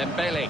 Dembele.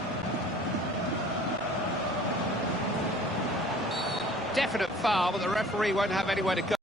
Definite foul, but the referee won't have anywhere to go.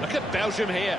Look at Belgium here.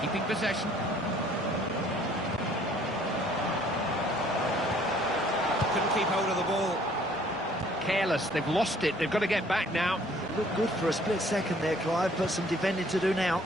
Keeping possession. Couldn't keep hold of the ball. Careless, they've lost it, they've got to get back now. Looked good for a split second there, Clive, but some defending to do now.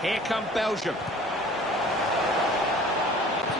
Here come Belgium. To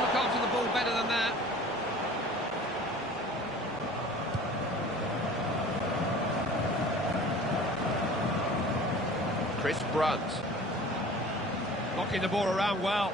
look after the ball better than that. Chris Brunt. Knocking the ball around well.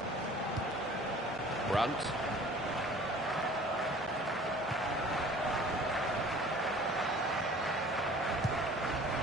Brunt.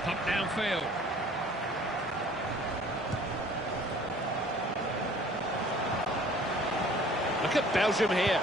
Pump downfield. Look at Belgium here.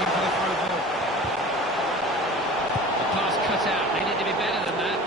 Looking for the through ball. The pass cut out. They need to be better than that.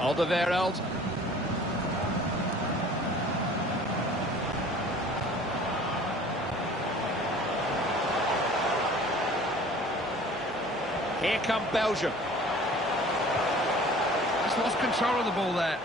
Alderweireld. Here come Belgium. Just lost control of the ball there.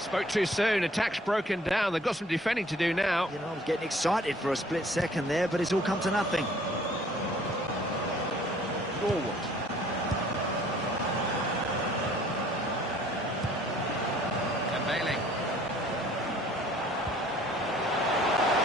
Spoke too soon, attack's broken down, they've got some defending to do now. You know, I was getting excited for a split second there, but it's all come to nothing. Forward. Dembele.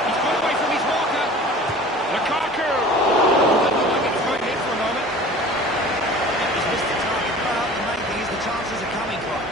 He's got away from his marker. Lukaku. Doesn't look like it's going in for a moment. He's missed the target, but the main thing is the chances are coming for him.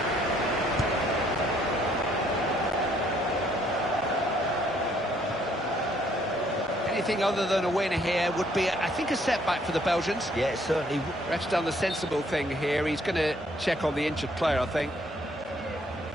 Anything other than a win here would be, I think, a setback for the Belgians. Yeah, certainly. Ref's done the sensible thing here. He's going to check on the injured player, I think.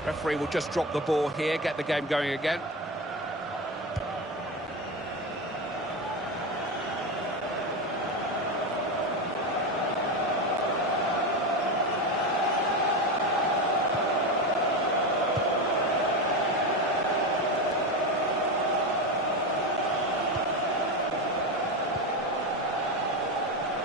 Referee will just drop the ball here, get the game going again.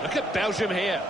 Look at Belgium here.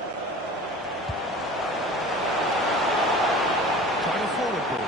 Trying a forward ball.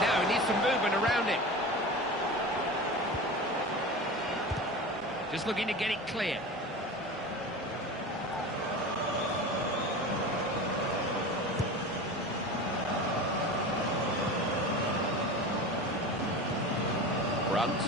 Now he needs some movement around it. Just looking to get it clear. Brunt.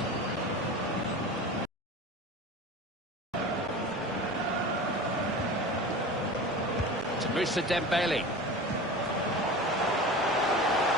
Moussa Dembele.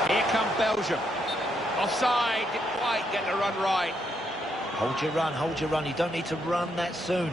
Here come Belgium. Offside, didn't quite get the run right. Hold your run, hold your run. You don't need to run that soon.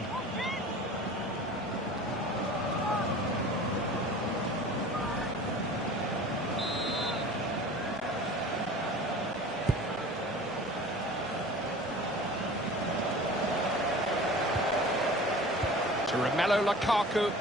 To Romelu Lukaku.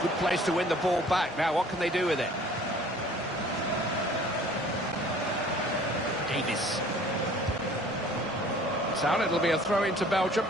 Good place to win the ball back. Now, what can they do with it? Davis. It's out. It'll be a throw into Belgium.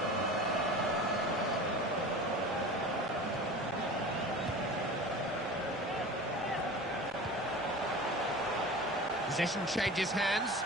Possession changes hands.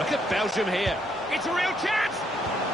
Look at Belgium here. It's a real chance!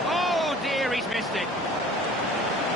Oh dear, he's missed it.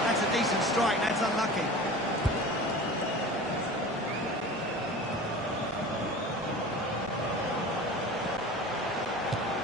That's a decent strike, that's unlucky.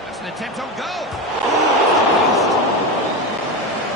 That's an attempt on goal.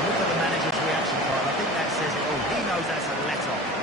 Look at the manager's reaction, Clive. I think that says it all. He knows that's a let-off.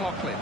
McLaughlin.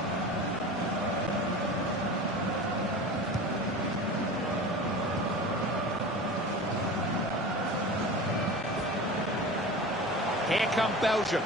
Here come Belgium.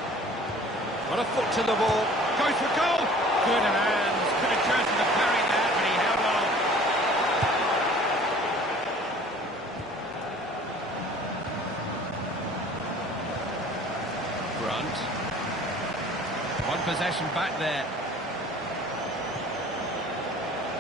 Got a foot to the ball. Goes for goal. Good hands. Could have chosen to parry that, but he held on. Brunt. One possession back there.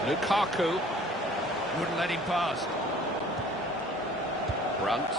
Lukaku. Wouldn't let him pass. Brunt.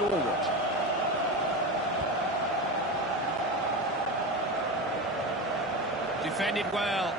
Norwood. Defended well.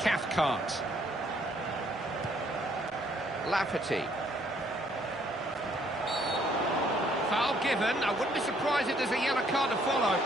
Cathcart. Lafferty. Foul given. I wouldn't be surprised if there's a yellow card to follow.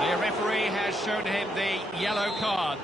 The referee has shown him the yellow card.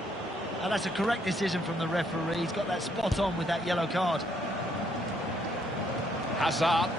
And that's a correct decision from the referee. He's got that spot on with that yellow card. Hazard.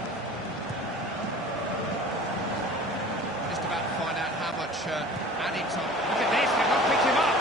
Just about to find out how much added time. Look at this, they've not picked him up.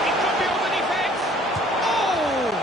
It could be on the defence. Oh!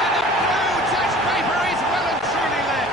And the blue touch paper is well and truly lit.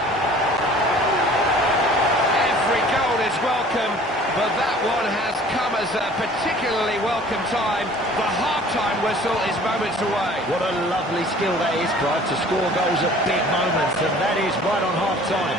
Every goal is welcome, but that one has come as a particularly welcome time. The half-time whistle is moments away. What a lovely skill that is, Clive, to score goals at big moments, and that is right on half-time.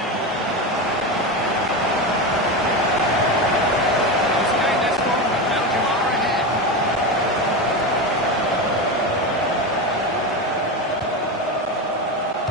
It's gained this one, but Belgium are ahead.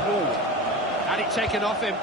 Norwood. Had it taken off him.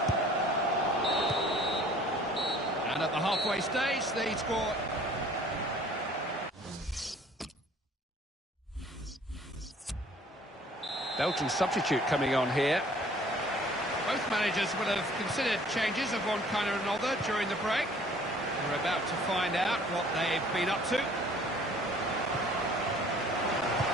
And at the halfway stage, they scored. Belgian substitute coming on here. Both managers will have considered changes of one kind or another during the break. We're about to find out what they've been up to.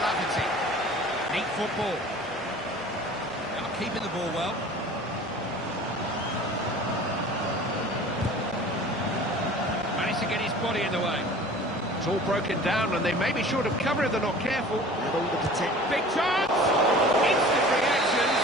Lafferty. Neat football. Now keeping the ball well. Managed to get his body in the way. It's all broken down, and they may be short of cover if they're not careful. With all the potential. Big chance! Instant reactions!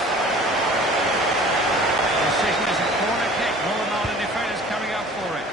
Decision is a corner kick. Normal and defenders coming up for it.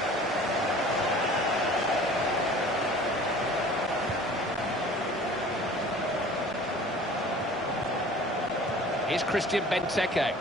Here's Christian Benteke.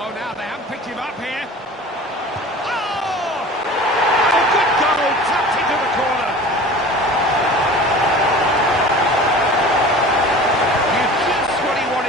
Oh, now they haven't picked him up here. Oh! A good goal, tucked into the corner.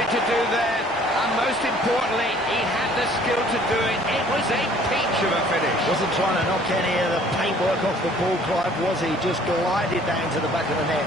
To do there, and most importantly, he had the skill to do it. It was a peach of a finish. Wasn't trying to knock any of the paintwork off the ball, Clive, was he? Just glided down to the back of the net.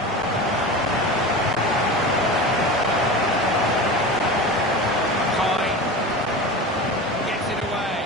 Mackay gets it away.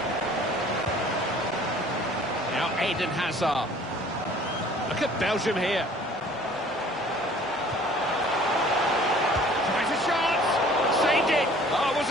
Now Eden Hazard. Look at Belgium here.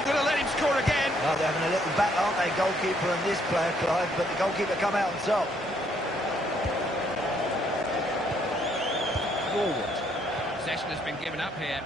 Going to let him score again. Well, they're having a little bat, aren't they, goalkeeper and this player, Clive, but the goalkeeper come out on top. Norwood. Possession has been given up here.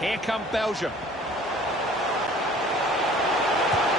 Here come Belgium.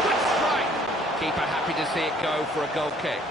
Good strike. Keeper happy to see it go for a goal kick.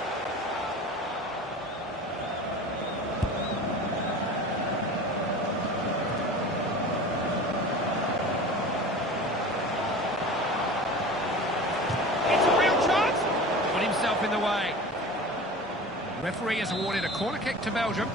In the way. Referee has awarded a corner kick to Belgium.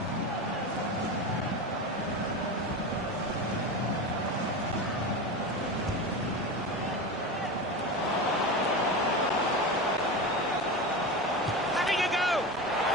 Having a go.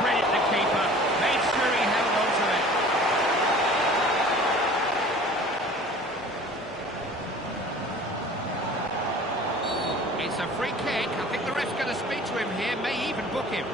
Credit the keeper. Made sure he held on to it. It's a free kick. I think the ref's going to speak to him here, may even book him.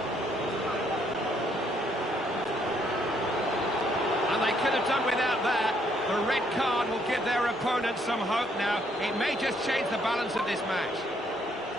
could have done without that. The red card will give their opponent some hope now. It may just change the balance of this match.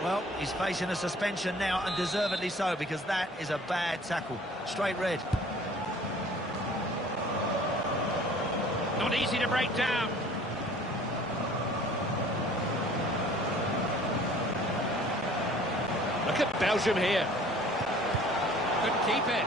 Well, he's facing a suspension now, and deservedly so, because that is a bad tackle. Straight red. Not easy to break down. Look at Belgium here. Couldn't keep it.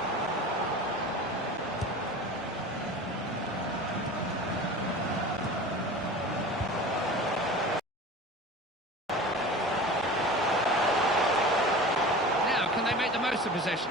Now, can they make the most of possession?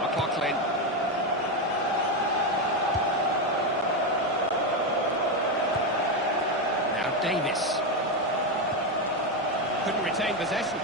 McLaughlin. Now Davis. Couldn't retain possession.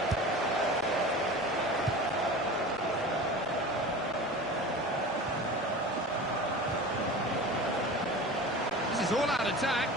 This is all-out attack.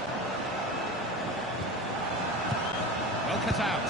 Well cut out.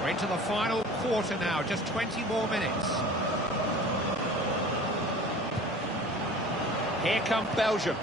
We're into the final quarter now, just 20 more minutes. Here come Belgium.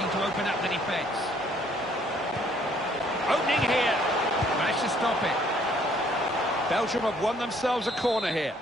Looking to open up the defence. Opening here. Managed to stop it. Belgium have won themselves a corner here.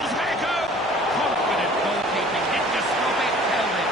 He's had a go. Confident goalkeeping. Didn't just stop it, held it.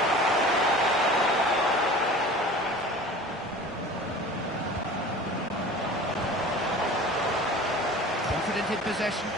Confident in possession.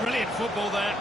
Brilliant football there.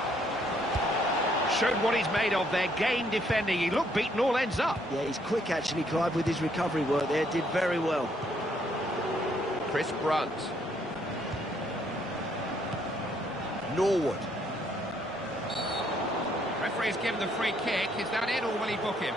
Showed what he's made of there, game defending. He looked beaten all ends up. Yeah, he's quick actually, Clive, with his recovery work there. Did very well. Chris Brunt. Norwood. Referee's given the free kick. Is that it, or will he book him?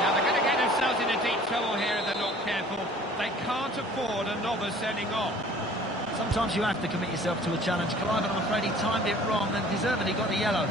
Now, they're going to get themselves into deep trouble here if they're not careful. They can't afford another sending off. Sometimes you have to commit yourself to a challenge, Clive, and I'm afraid he timed it wrong and deservedly got a yellow.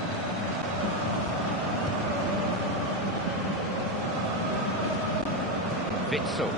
Witsel.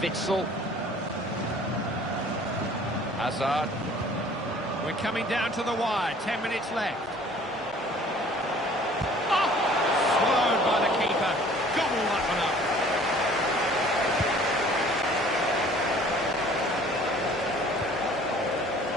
Witsel. Hazard. We're coming down to the wire, 10 minutes left. Oh! Swallowed by the keeper. Gobble that one up.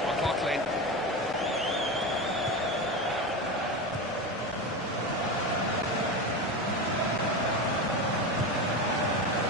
McLaughlin.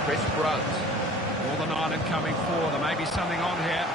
Chris Brunt. Northern Ireland coming forward. There may be something on here.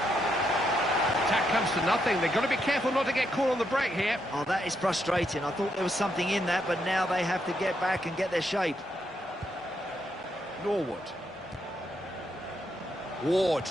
Attack comes to nothing. They've got to be careful not to get caught on the break here. Oh, that is frustrating. I thought there was something in that, but now they have to get back and get their shape. Norwood. Ward.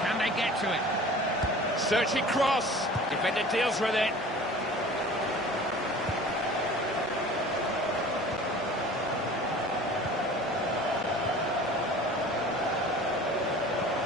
Can they get to it? Searching cross. Defender deals with it.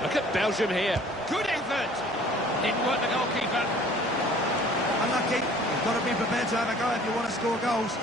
Look at Belgium here. Good effort. Didn't work the goalkeeper. Unlucky. You've got to be prepared to have a go if you want to score goals.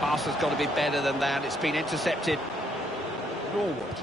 Pass has got to be better than that. It's been intercepted. Norwood.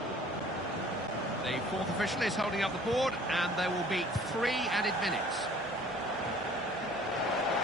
The fourth official is holding up the board, and there will be 3 added minutes.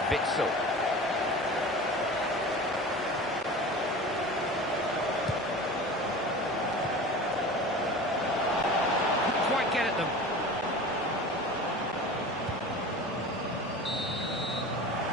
Witsel. Couldn't quite get at them.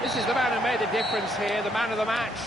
This is the man who made the difference here, the man of the match.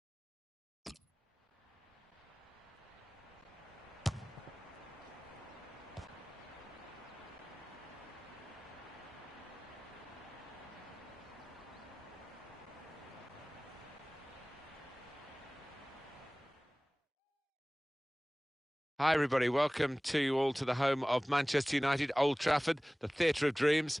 Hi everybody, welcome to you all to the home of Manchester United, Old Trafford, the theatre of dreams.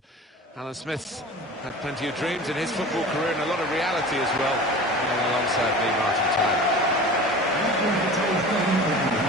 Alan Smith's had plenty of dreams in his football career and a lot of reality as well, alongside me, Martin Tyler.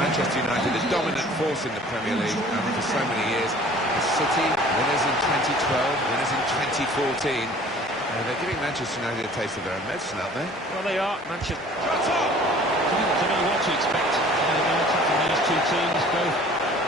Manchester United, a dominant force in the Premier League for so many years. The City, winners in 2012, winners in 2014. They're giving Manchester United a taste of their own medicine, aren't they? Well, they are. Manchester. Shut up! To know what to expect from these two teams, both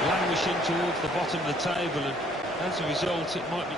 languishing towards the bottom of the table, and as a result, it might be.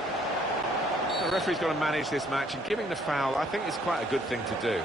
The referee's got to manage this match, and giving the foul, I think, is quite a good thing to do.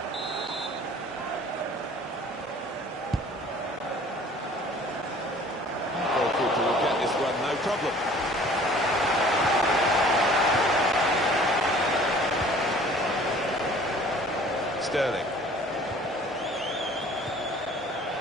Goalkeeper will get this one, no problem. Sterling.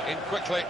In quickly.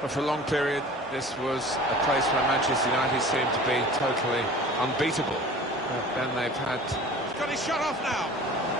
But for a long period, this was a place where Manchester United seemed to be totally unbeatable. But then they've had... He's got his shot off now.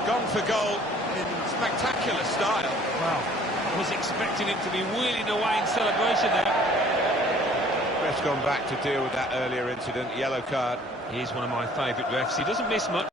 Gone for goal in spectacular style. Wow, I was expecting him to be wheeling away in celebration there. Ref's gone back to deal with that earlier incident, yellow card. He's one of my favourite refs. He doesn't miss much.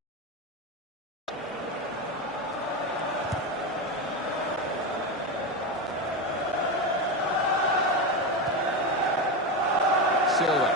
Silva.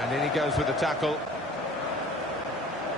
And in he goes with the tackle.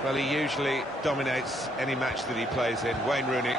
Well, he usually dominates any match that he plays in. Wayne Rooney.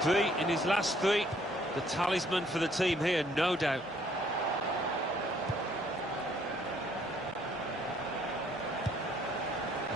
3 in his last 3. The talisman for the team here, no doubt.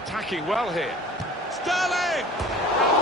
Attacking well here. Sterling!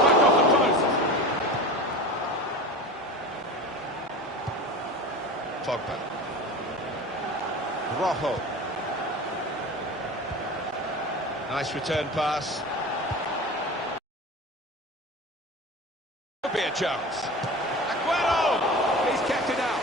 Back off the post. Pogba. Rojo. Nice return pass. Could be a chance. Aguero! He's kept it out.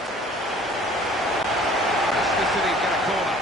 Manchester City get a corner.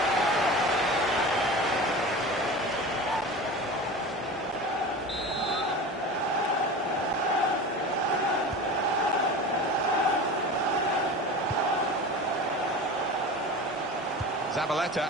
Zabaleta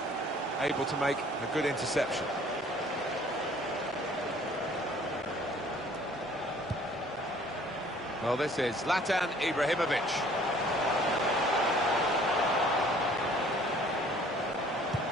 able to make a good interception. Well, this is Zlatan Ibrahimovic.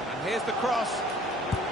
And here's the cross.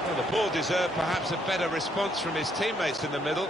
Well, the ball deserved perhaps a better response from his teammates in the middle.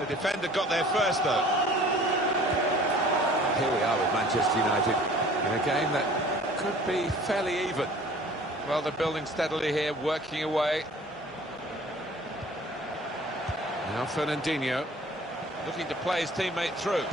The defender got there first, though. Here we are with Manchester United in a game that could be fairly even. Well, they're building steadily here, working away. Now Fernandinho, looking to play his teammate through.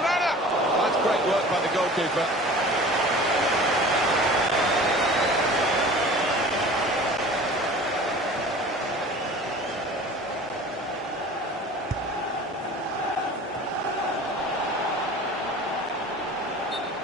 That's great work by the goalkeeper.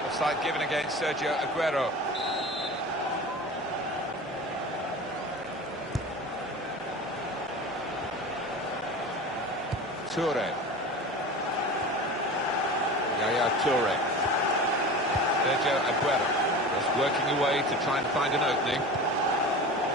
Offside given against Sergio Aguero. Toure. Yaya Toure. Sergio Aguero just working away to try and find an opening.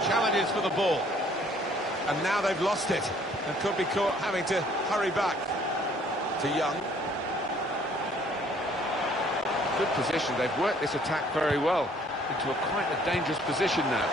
Challenges for the ball. And now they've lost it and could be caught having to hurry back. To Young. Good position. They've worked this attack very well into quite a dangerous position now.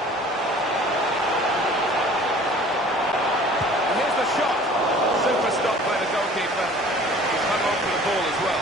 And here's the shot. Super stop by the goalkeeper. He's hung on to the ball as well.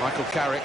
Michael Carrick,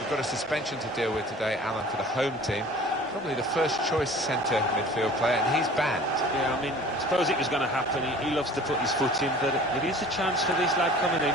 we've got a suspension to deal with today, Alan, for the home team. Probably the first choice centre midfield player, and he's banned. Yeah, I mean, I suppose it was going to happen. He loves to put his foot in, but it is a chance for this lad coming in.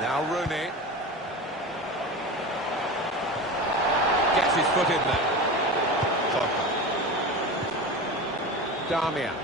Now Rooney. Gets his foot in there. Pogba. Darmian.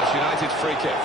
That's United's free kick.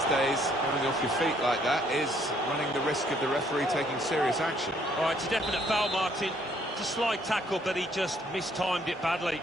these days, going off your feet like that is running the risk of the referee taking serious action. All right, it's a definite foul, Martin. It's a slide tackle, but he just mistimed it badly.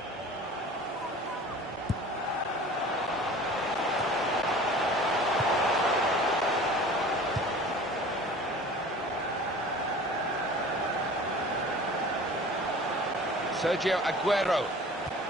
Sergio Aguero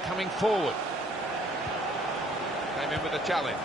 coming forward. Came in with a challenge.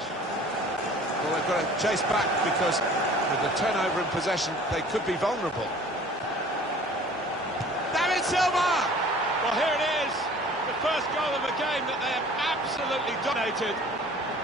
Well, they've got to chase back because with the turnover in possession, they could be vulnerable. David Silva! Well, here it is. The first goal of a game that they have absolutely dominated.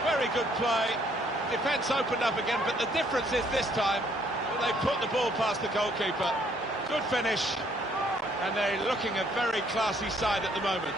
Very good play. Defence opened up again, but the difference is this time that they put the ball past the goalkeeper. Good finish. And they're looking a very classy side at the moment.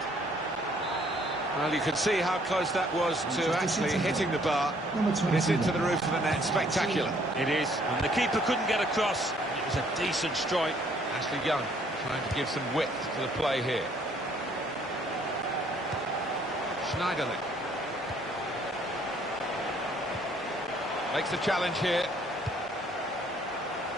Well, you can see how close that was to actually hitting the bar. It's into the roof of the net. Spectacular. It is. And the keeper couldn't get across. It was a decent strike. Ashley Young trying to give some width to the play here. Schneiderlin makes a challenge here.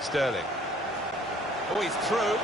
Sterling. Oh, he's through.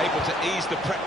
Able to ease the pressure.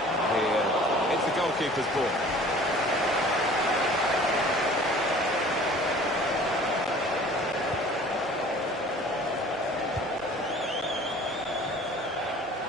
It's the goalkeeper's ball.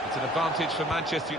It's an advantage for Manchester.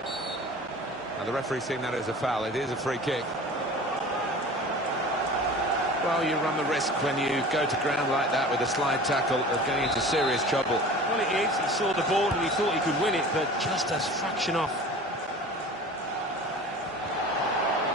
Now the referee's seeing that as a foul. It is a free kick. Well, you run the risk when you go to ground like that with a slide tackle of getting into serious trouble. Well, it is. He saw the ball and he thought he could win it, but just a fraction off.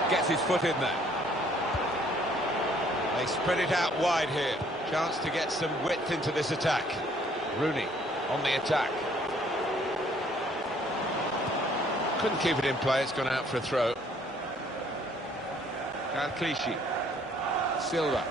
Gets his foot in there. They spread it out wide here. Chance to get some width into this attack. Rooney on the attack. Couldn't keep it in play. It's gone out for a throw. Clichy. Silva.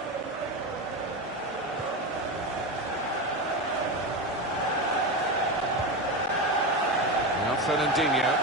Now Fernandinho.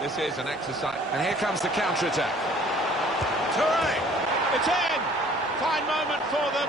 This is an exercise. And here comes the counter-attack. Toure! It's in! Fine moment for them.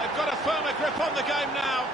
They've got a firmer grip on the game now.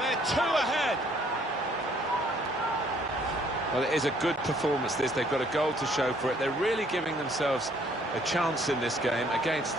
They're 2 ahead. Well, it is a good performance, this. They've got a goal to show for it. They're really giving themselves a chance in this game against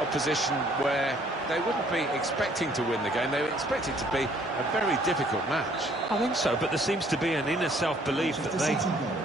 opposition where they wouldn't be expecting to win the game. They would expect it to be a very difficult match. I think so, but there seems to be an inner self-belief that they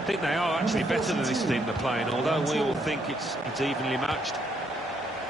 think they are actually better than this team they're playing, although we all think it's evenly matched.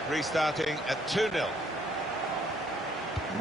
Restarting at 2-0. The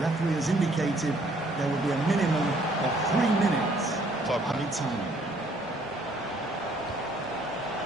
referee has indicated there will be a minimum of 3 minutes of added time.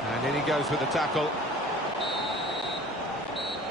And in he goes with the tackle.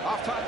Half-time.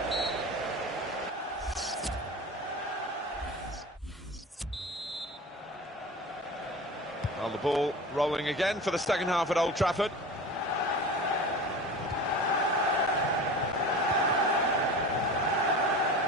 Well, the ball rolling again for the second half at Old Trafford.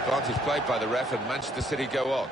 Advantage played by the ref, and Manchester City go on.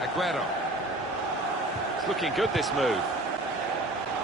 Aguero. It's looking good, this move.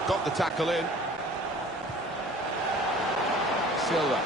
Got the tackle in. Silva.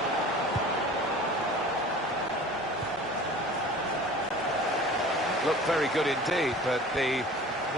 Looked very good indeed, but the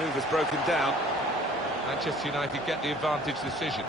move was broken down. Manchester United get the advantage decision.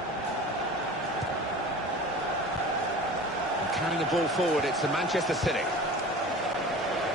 And carrying the ball forward, it's the Manchester City.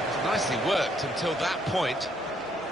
It's nicely worked until that point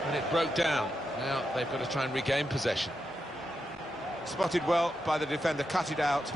when it broke down. Now they've got to try and regain possession. Spotted well by the defender, cut it out.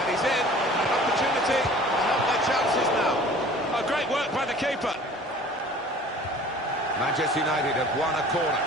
And he's in. An opportunity to help their chances now. Oh, great work by the keeper. Manchester United have won a corner.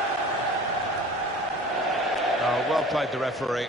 Oh, well played, the referee.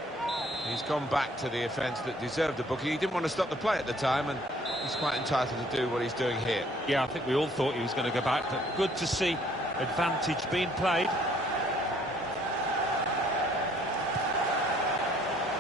He's gone back to the offence that deserved the booking. He didn't want to stop the play at the time, and he's quite entitled to do what he's doing here. Yeah, I think we all thought he was going to go back, but good to see advantage being played.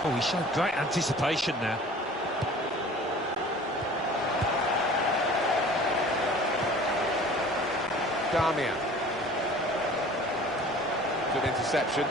Oh, he showed great anticipation there. Damian. Good interception.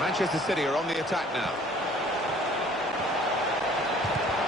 Manchester City are on the attack now.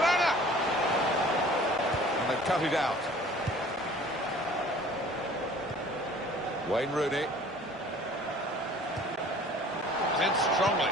Bruyne! And they've cut it out. Wayne Rooney. In strongly.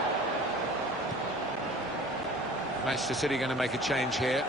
Manchester City going to make a change here.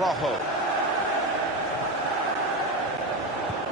Rojo.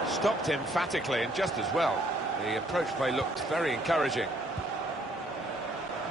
Stopped emphatically and just as well. The approach play looked very encouraging.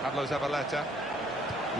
Pablo Zabaleta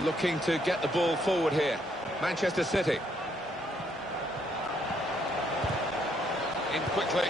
looking to get the ball forward here. Manchester City. In quickly.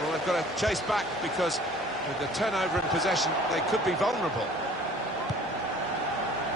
Well, they've got to chase back because with the turnover in possession, they could be vulnerable.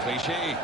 Clichy.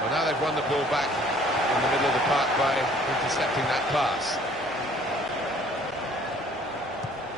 Well, now they've won the ball back in the middle of the park by intercepting that pass.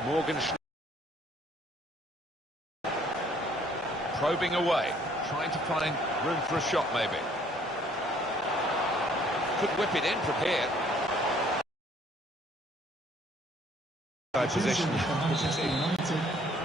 Morgan probing away, trying to find room for a shot maybe. Could whip it in from here. Position.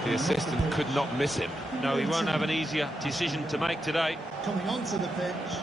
The assistant could not miss him. No, he won't have an easier decision to make today. Coming onto the pitch.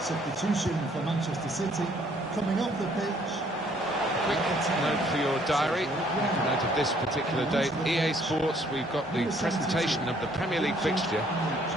Substitution for Manchester City. Coming off the pitch. Quick note for your diary, note of this particular date. EA Sports, we've got the presentation of the Premier League fixture.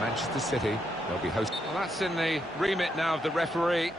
Manchester City, they'll be hosting. Well, that's in the remit now of the referee.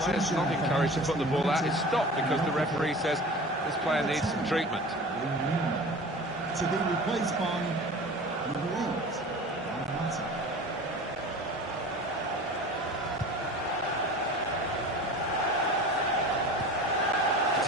Players not encouraged to put the ball out. It's stopped because the referee says this player needs some treatment. To be replaced by number 8.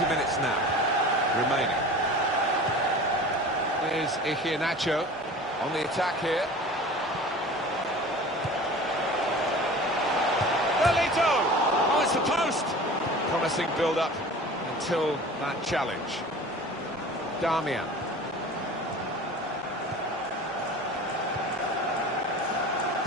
20 minutes now remaining. Here's Iheanacho on the attack here. Lolito! Oh, it's the post! Promising build-up until that challenge. Damian.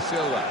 Silva.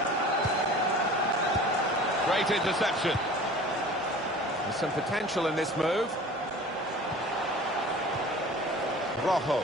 Great interception. There's some potential in this move. Rojo.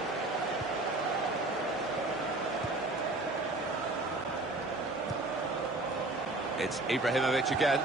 It's Ibrahimovic again.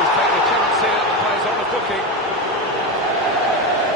He's taking a chance here. The player's on the booking.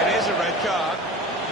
It is a red card.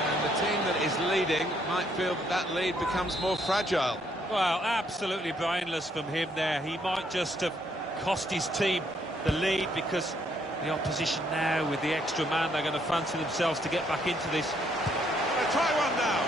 And the team that is leading might feel that that lead becomes more fragile. Well, absolutely brainless from him there. He might just have cost his team the lead because the opposition now, with the extra man, they're going to fancy themselves to get back into this. They'll try one now.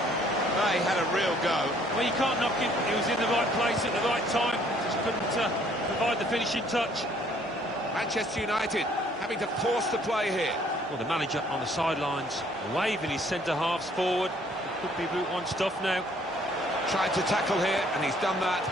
They had a real go. Well, you can't knock him. He was in the right place at the right time. Just couldn't provide the finishing touch. Manchester United having to force the play here. Well, the manager on the sidelines waving his centre-halves forward. It could be Route 1 stuff now. Tried to tackle here, and he's done that.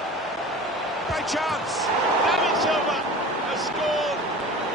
Great chance! David Silva has scored,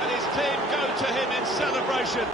and his team go to him in celebration.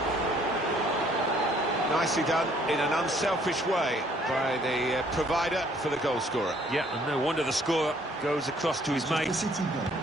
Nicely done, in an unselfish way, by the provider for the goal scorer. Yeah, and no wonder the scorer goes across to his mate,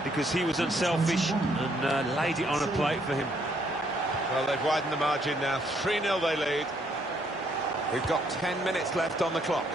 because he was unselfish and laid it on a plate for him. Well, they've widened the margin now. 3-0 they lead. We've got 10 minutes left on the clock.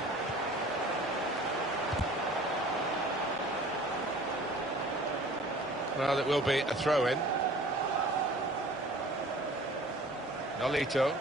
Well, it will be a throw-in. Nolito.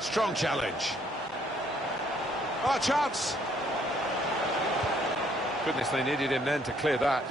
Strong challenge. Oh, chance! Goodness, they needed him then to clear that.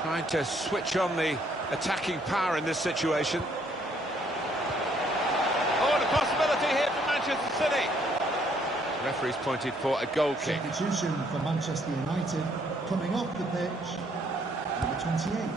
Trying to switch on the attacking power in this situation. Possibility here for Manchester City. Referee's pointed for a goal kick. Substitution for Manchester United. Coming off the pitch, number 28.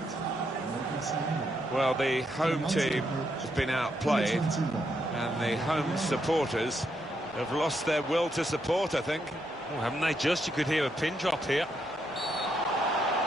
Well, the home team has been outplayed, and the home supporters have lost their will to support, I think. Oh, haven't they just? You could hear a pin drop here.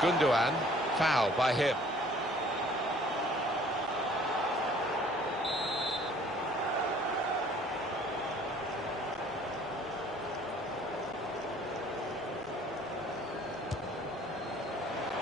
Gundogan, foul by him.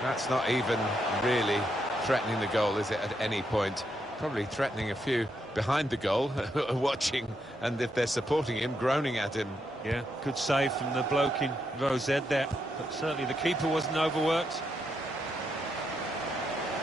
That's not even really threatening the goal, is it, at any point? Probably threatening a few behind the goal, watching, and if they're supporting him, groaning at him. Yeah, good save from the bloke in row Z there, but certainly the keeper wasn't overworked.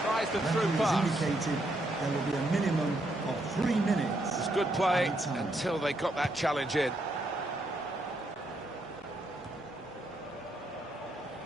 Tries the through pass. Indicated there will be a minimum of 3 minutes. It's good play until they got that challenge in.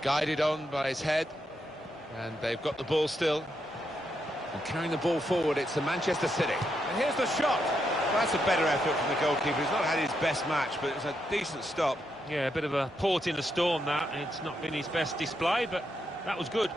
Guided on by his head, and they've got the ball still. And carrying the ball forward, it's the Manchester City. And here's the shot. Well, that's a better effort from the goalkeeper. He's not had his best match, but it was a decent stop. Yeah, a bit of a port in a storm, that. It's not been his best display, but that was good.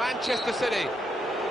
Manchester City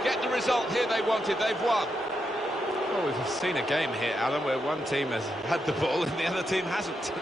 get the result here they wanted. They've won. Well, we've seen a game here, Alan, where one team has had the ball and the other team hasn't.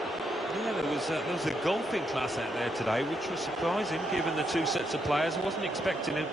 Yeah, there was a golfing class out there today, which was surprising, given the two sets of players. I wasn't expecting it.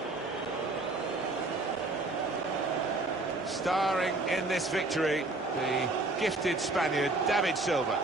Starring in this victory, the gifted Spaniard, David Silva.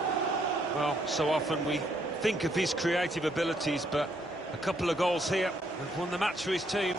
Well, so often we think of his creative abilities, but a couple of goals here have won the match for his team.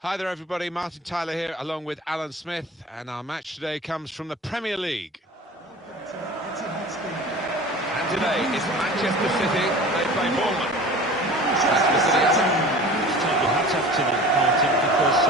Hi there, everybody. Martin Tyler here, along with Alan Smith, and our match today comes from the Premier League. And today it's Manchester City. They play Bournemouth. Manchester City. Just take your hat off to them, Martin, because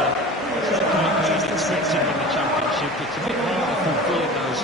certainly being expected in the Championship, it's a bit harder fulfilling those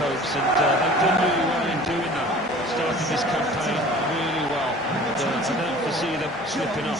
hopes, and they've done really well in doing that. Started this campaign really well, and I don't foresee them slipping up.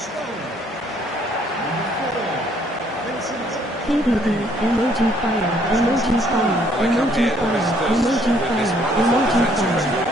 KDB, emoji fire, emoji fire, emoji fire, emoji fire, emoji fire.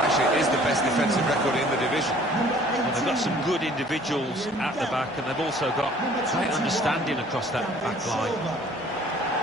Actually, it is the best defensive record in the division. Well, they've got some good individuals at the back, and they've also got great understanding across that back line.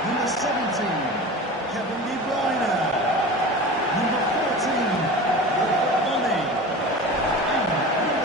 Number 17, Bruyne. Number 14, Bruyne.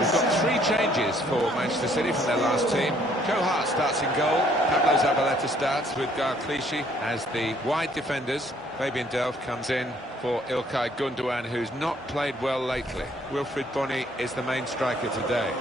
We've got 3 changes for Manchester City from their last team. Joe Hart starts in goal. Pablo Zabaleta starts with Gar Clichy as the wide defenders. Fabian Delph comes in for Ilkay Gundogan, who's not played well lately. Wilfried Bony is the main striker today.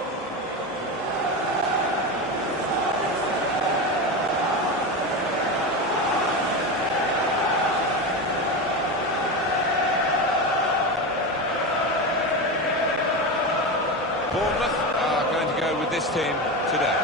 Bournemouth are going to go with this team today.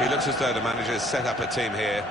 He looks as though the manager's set up a team here.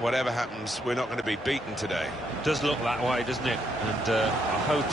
Whatever happens, we're not going to be beaten today. It does look that way, doesn't it? And I hope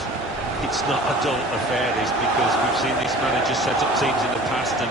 it's not a dull affair, this, because we've seen this manager set up teams in the past and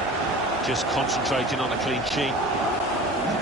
just concentrating on a clean sheet.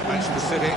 Manchester City,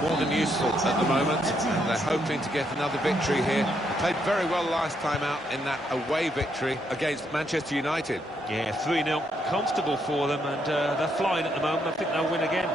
more than useful at the moment, and they're hoping to get another victory here. They played very well last time out in that away victory against Manchester United. Yeah, 3-0, comfortable for them, and they're flying at the moment. I think they'll win again.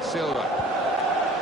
Silva.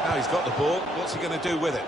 Now he's got the ball. What's he going to do with it?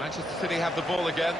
Manchester City have the ball again.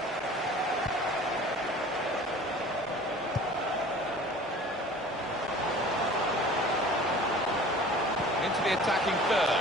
Into the attacking third.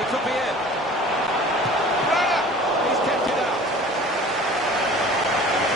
It could be in. Bruyne! He's kept it out.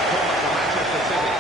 Corner for Manchester City.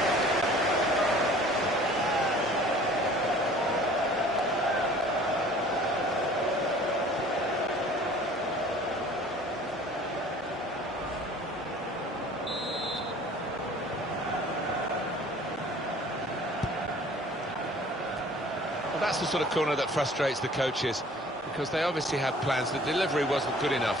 Well, that's the sort of corner that frustrates the coaches, because they obviously had plans. The delivery wasn't good enough.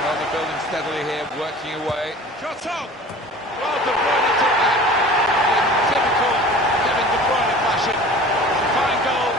Well, they're building steadily here, working away. Shot on! Well, De Bruyne took that in typical Kevin De Bruyne fashion. It's a fine goal.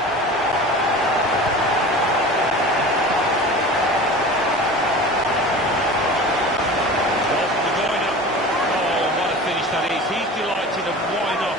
Well, De Bruyne, oh, what a finish that is. He's delighted, and why not?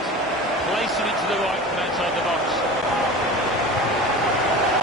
Placing it to the right from outside the box.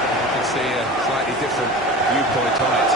You can see a slightly different viewpoint on it.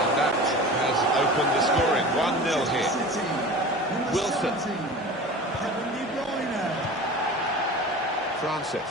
And that has opened the scoring. 1-0 here. Wilson. Francis.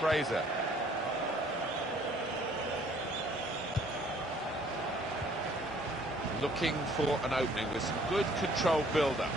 Fraser. Looking for an opening with some good control build-up.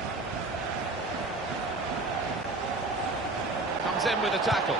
Comes in with a tackle.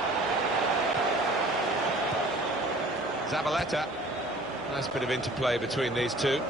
Zabaleta. Nice bit of interplay between these two.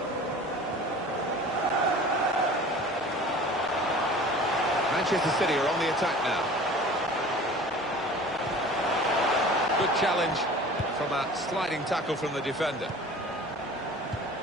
Manchester City are on the attack now. Good challenge from a sliding tackle from the defender.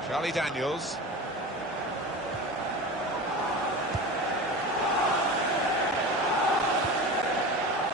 Charlie Daniels.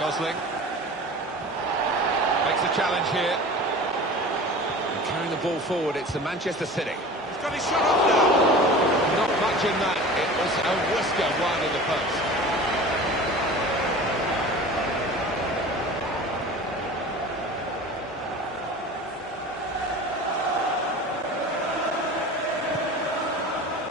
Gosling makes a challenge here. And carrying the ball forward, it's the Manchester City. He's got his shot off now. Not much in that. It was a whisker wide of the post.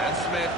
And Smith.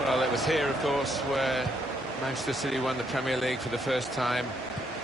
Well, it was here, of course, where Manchester City won the Premier League for the first time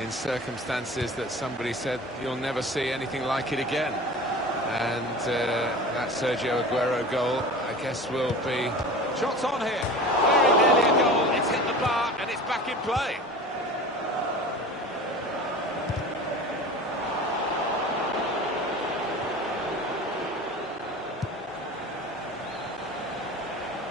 in circumstances that somebody said you'll never see anything like it again. And that Sergio Aguero goal, I guess, will be... Shots on here. Very nearly a goal. It's hit the bar and it's back in play.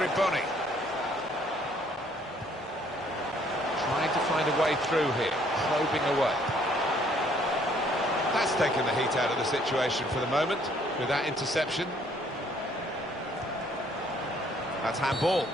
Bruyne. Trying to find a way through here, probing away. That's taken the heat out of the situation for the moment with that interception. That's handball.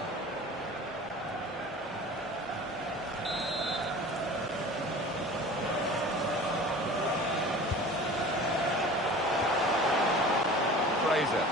Fraser.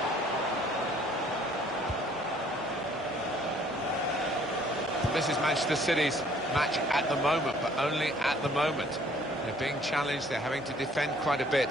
This is Manchester City's match at the moment, but only at the moment. They're being challenged, they're having to defend quite a bit.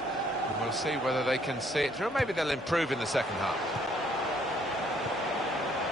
And we'll see whether they can see it through. Maybe they'll improve in the second half.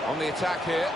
On the attack here.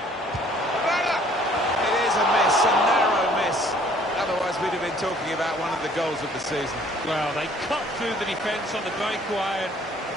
It is a miss, a narrow miss. Otherwise, we'd have been talking about one of the goals of the season. Well, they cut through the defence on the breakaway, and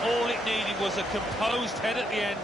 all it needed was a composed head at the end.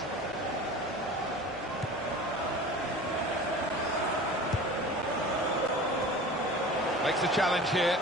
Makes a challenge here.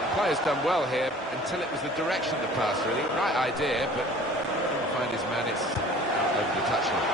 The player's done well here until it was the direction of the pass, really. Right idea, but didn't find his man. It's out over the touchline.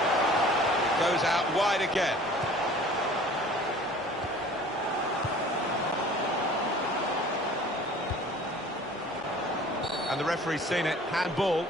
Goes out wide again. And the referee's seen it. Handball.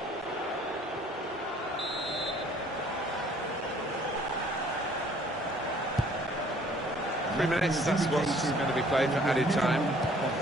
Three minutes, that's what's going to be played for added time.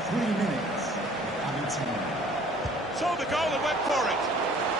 3 minutes added time. Saw the goal and went for it.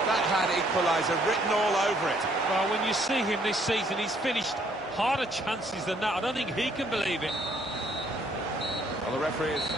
That had equaliser written all over it. Well, when you see him this season, he's finished harder chances than that. I don't think he can believe it. Well, the referee is...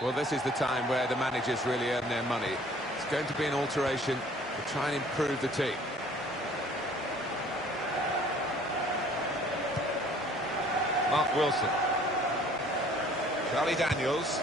Well, this is the time where the managers really earn their money. It's going to be an alteration to try and improve the team. Mark Wilson. Charlie Daniels.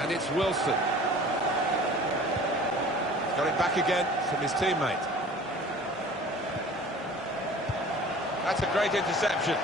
And it's Wilson. He's got it back again from his teammate. That's a great interception.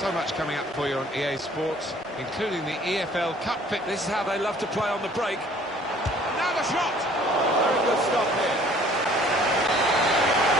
So much coming up for you on EA Sports, including the EFL Cup pick. This is how they love to play on the break. Now the shot! Very good stop here.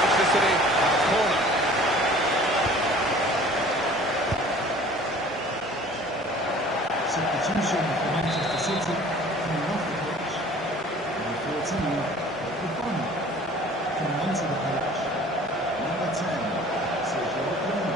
Manchester City at the corner. Substitution for Manchester City coming off the pitch. Number 14, Bruyne. Coming onto the pitch. Number 10, Bruyne.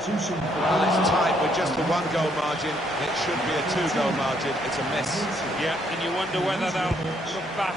Well, it's tight with just a one-goal margin. It should be a two-goal margin. It's a miss. Yeah, and you wonder whether they'll look back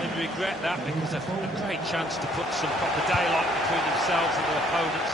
and regret that, because a great chance to put some proper daylight between themselves and their opponents.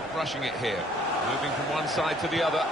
Not rushing it here. Moving from one side to the other.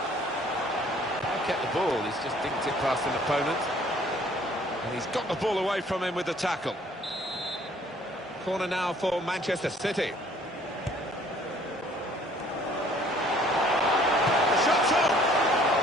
He kept the ball. He's just dinked it past an opponent. And he's got the ball away from him with the tackle. Corner now for Manchester City. The shot's on!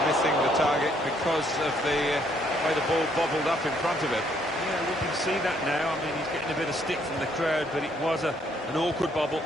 Missing the target because of the way the ball bobbled up in front of him. Yeah, we can see that now. I mean, he's getting a bit of stick from the crowd, but it was an awkward bobble.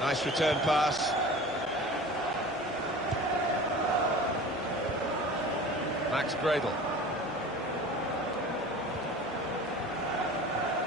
Nice return pass. Max Gradle.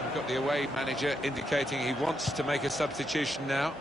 We've got the away manager indicating he wants to make a substitution now.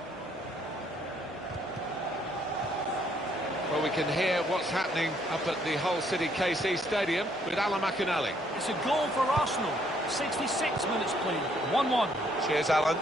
Well, we can hear what's happening up at the Hull City KC Stadium with Alan McInally. It's a goal for Arsenal. 66 minutes played. 1-1. Cheers, Alan.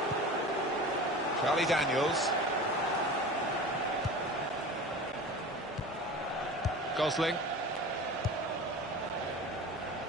Charlie Daniels. Gosling.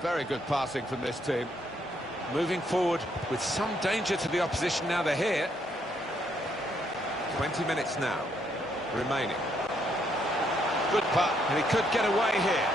Very good passing from this team. Moving forward with some danger to the opposition now they're here. 20 minutes now remaining. Good putt, and he could get away here.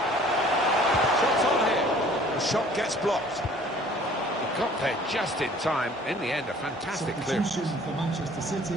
Shot's on here. The shot gets blocked. He got there just in time. In the end, a fantastic clearance. Substitution for Manchester City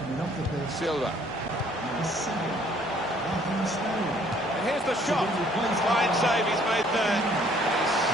coming off the pitch. Silva. Number 7, Raheem Sterling. And here's the shot. Fine save he's made there.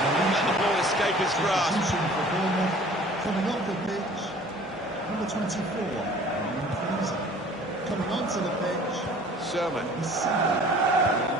Let the ball escape his grasp. Substitution for Bournemouth coming off the pitch. Number 24, Ryan Fraser. Coming onto the pitch. Sermon. Number 7, Ryan.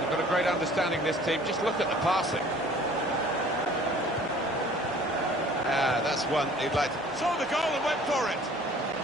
They've got a great understanding, this team. Just look at the passing. That's one he'd like to... Saw the goal and went for it.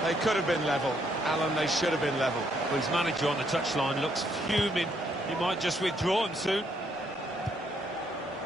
They could have been level. Alan, they should have been level. Well, his manager on the touchline looks fuming. He might just withdraw him soon.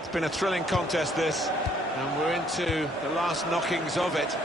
It's been a thrilling contest, this, and we're into the last knockings of it.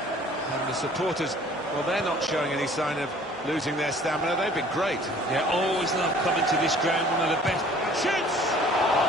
And the supporters, well, they're not showing any sign of losing their stamina. They've been great. Yeah, always love coming to this ground, one of the best. Shoots!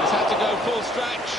He's had to go full stretch.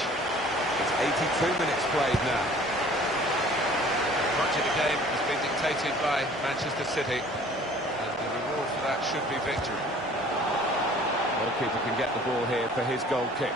It's 82 minutes played now. Much of the game has been dictated by Manchester City, and the reward for that should be victory. Goalkeeper can get the ball here for his goal kick.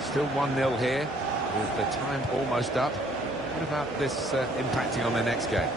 Still 1-0 here, with the time almost up. What about this impacting on the next game?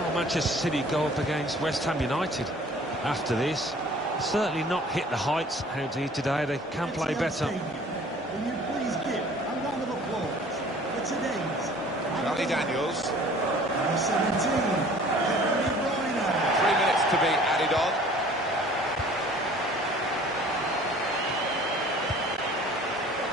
Well, Manchester City go up against West Ham United after this. Certainly not hit the heights how to today. They can play better. Will you please give a round of applause for today's Charlie Daniels. Number 17, Bruyne. 3 minutes to be added on.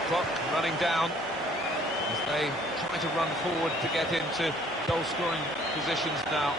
Clock running down as they try to run forward to get into goal-scoring positions now.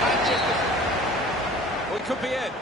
Manchester. Well, it could be in.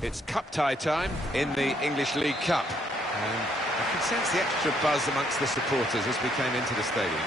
It's cup tie time in the English League Cup. And I can sense the extra buzz amongst the supporters as we came into the stadium.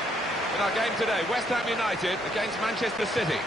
In our game today, West Ham United against Manchester City.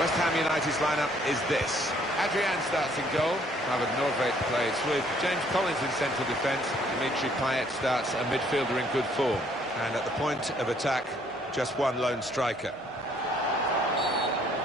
West Ham United's lineup is this. Adrian starts in goal. David Norveit plays with James Collins in central defence. Dimitri Payet starts a midfielder in good form. And at the point of attack, just one lone striker.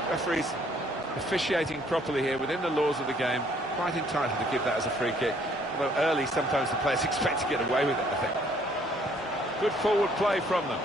Referees officiating properly here within the laws of the game, quite entitled to give that as a free kick, although early sometimes the players expect to get away with it, I think. Good forward play from them.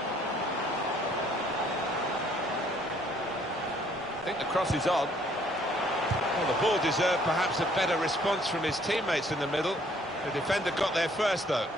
I think the cross is on. Well, the ball deserved perhaps a better response from his teammates in the middle. The defender got there first though.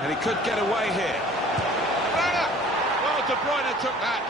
And he could get away here. Bruyne! Well, De Bruyne took that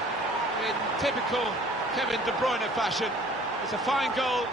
in typical Kevin De Bruyne fashion. It's a fine goal.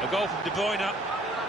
A goal from De Bruyne,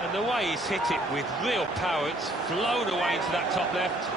and the way he's hit it with real power, it's flown away into that top left.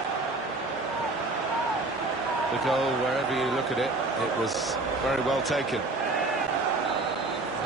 The goal, wherever you look at it, it was very well taken.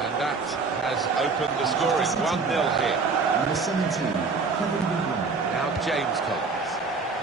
And that has opened the scoring. 1-0 here. Number 17, Now James Collins,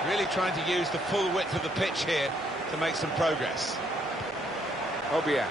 really trying to use the full width of the pitch here to make some progress. Obiang.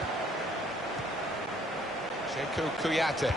Sheku Kouyaté,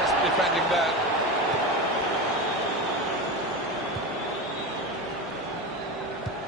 just defending there.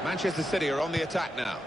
Manchester City are on the attack now.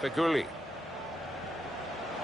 Feghouli.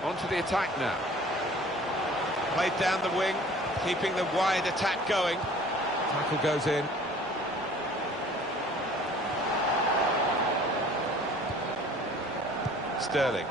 Onto the attack now. Played down the wing. Keeping the wide attack going. Tackle goes in. Sterling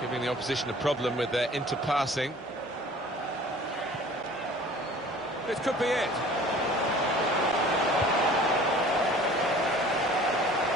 giving the opposition a problem with their interpassing. This could be it.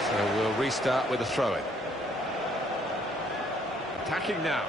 So we'll restart with a throw-in. Attacking now.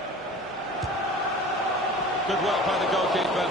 Good work by the goalkeeper.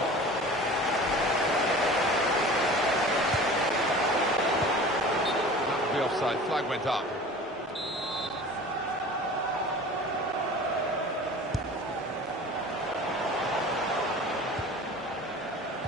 That would be offside. Flag went up.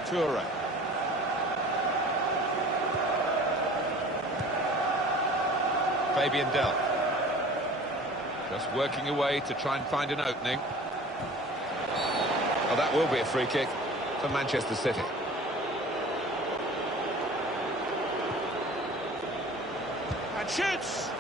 Toure. Fabian Delph. Just working away to try and find an opening. Oh, that will be a free kick for Manchester City. And shoots!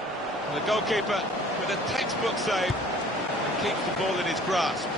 And the goalkeeper with a textbook save and keeps the ball in his grasp.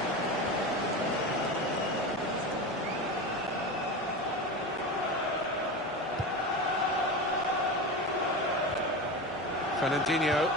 Fernandinho.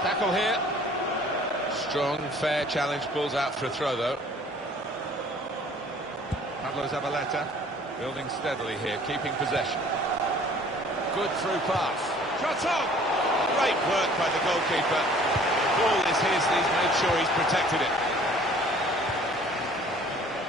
Tackle here. Strong, fair challenge, pulls out for a throw though. Pablo Zabaleta building steadily here, keeping possession. Good through pass. Shot on! Great work by the goalkeeper. The ball is his and he's made sure he's protected it.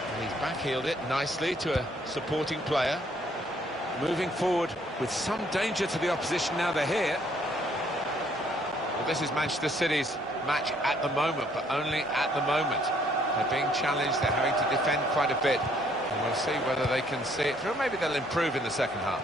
And he's backheeled it nicely to a supporting player. Moving forward with some danger to the opposition now they're here. Well, this is Manchester City's match at the moment, but only at the moment. They're being challenged, they're having to defend quite a bit, and we'll see whether they can see it through. Maybe they'll improve in the second half.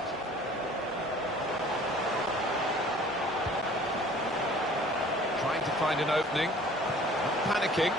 Trying to find an opening, not panicking.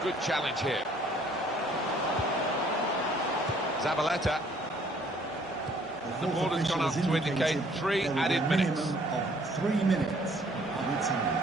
Good challenge here. Zabaleta. The ball has gone up to indicate 3 added minutes. Of 3 minutes added time.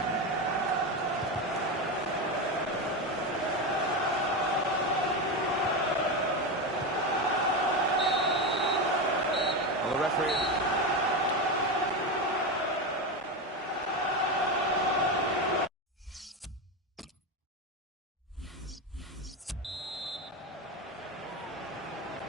Well, the referee...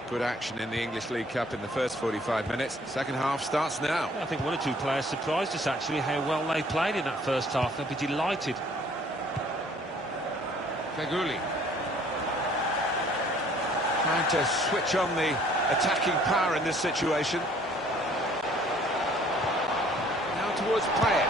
Good action in the English League Cup in the first 45 minutes. Second half starts now. I think one or two players surprised us actually how well they played in that first half. They'll be delighted. Feghouli trying to switch on the attacking power in this situation. Now towards Payet.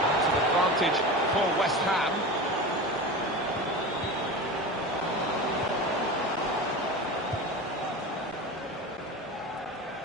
That's an advantage for West Ham.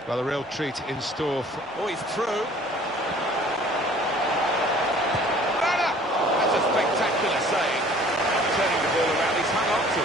Well, a real treat in store for... Oh, he's through. That's a spectacular save. Turning the ball around, he's hung on to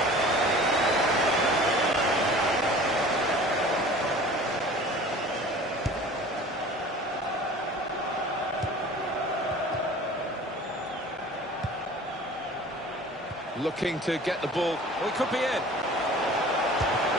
it. Looking to get the ball. Oh, he could be in.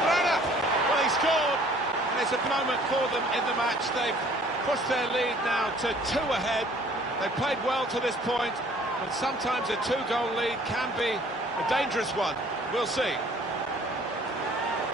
Well, he scored. It's a moment for them in the match. They've pushed their lead now to 2 ahead. They've played well to this point, but sometimes a 2-goal lead can be a dangerous one. We'll see.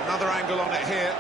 Another angle on it here.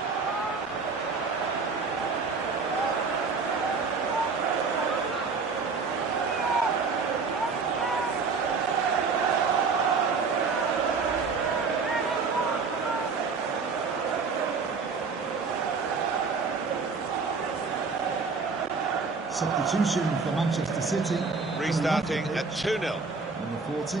Substitution for Manchester City. Restarting at 2-0. Number 14,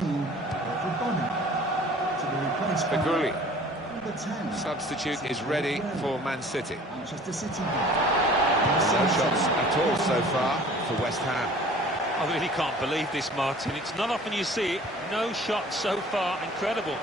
Bruyne. To be replaced by Bruyne. number 10. Substitute is ready for Man City. Manchester City. No shots at all so far for West Ham. I really can't believe this, Martin. It's not often you see it. No shots so far. Incredible.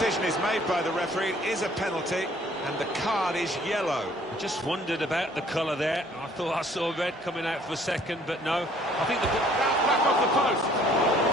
decision is made by the referee. It is a penalty, and the card is yellow. I just wondered about the colour there. I thought I saw red coming out for a second, but no. I think the Bounce back off the post.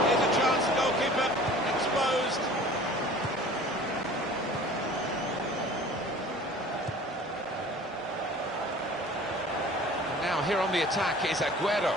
Here's a chance, goalkeeper exposed. And now here on the attack is Aguero.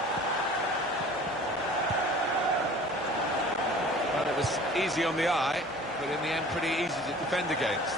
Well, it was easy on the eye, but in the end pretty easy to defend against.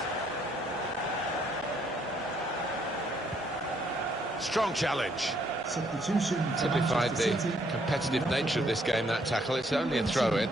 Strong challenge. Substitution for Typified the Manchester City. competitive nature of this game, that tackle. It's only a throw-in.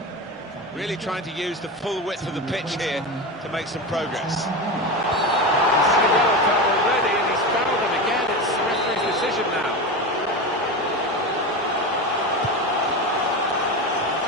Really trying to use the full width of the pitch here to make some progress. He's seen a yellow card already, and he's fouled him again. It's the referee's decision now.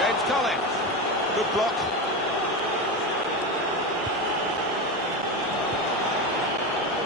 James Collins. Good block.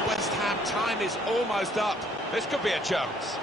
West Ham, time is almost up. This could be a chance.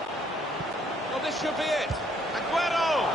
Well, this should be it. Aguero!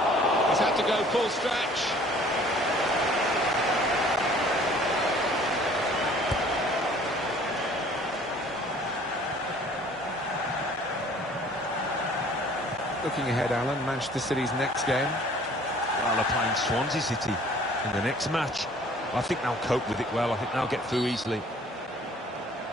He's had to go full stretch. Looking ahead, Alan, Manchester City's next game. Well, they're playing Swansea City in the next match. I think they'll cope with it well. I think they'll get through easily.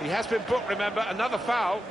He has been booked, remember, another foul.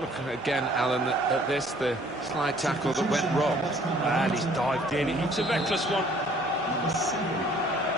Look again, Alan, at this, the slide tackle that went wrong. And he's dived in. It's a reckless one. Number 7,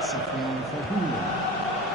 Sofiane Fahouli.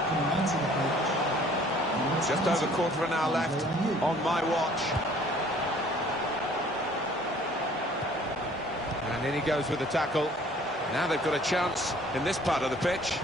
Coming onto the pitch. Number Just 20, over quarter of an hour left on my watch. And in he goes with the tackle. Now they've got a chance in this part of the pitch.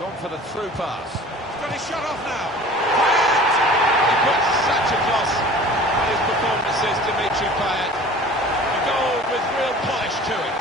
Gone for the through pass. He's got his shot off now. Payet! He puts such a gloss on his performances, Dimitri Payet. A goal with real polish to it.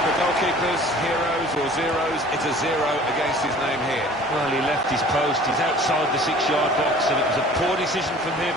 For goalkeepers, heroes or zeros, it's a zero against his name here. Well, he left his post. He's outside the 6-yard box, and it was a poor decision from him.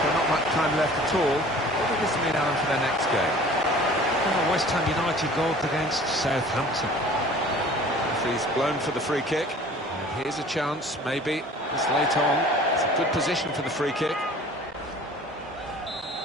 So not much time left at all. What does this mean, Alan, for their next game? Well, West Ham United go up against Southampton. He's blown for the free kick. And here's a chance, maybe, this late on. It's a good position for the free kick.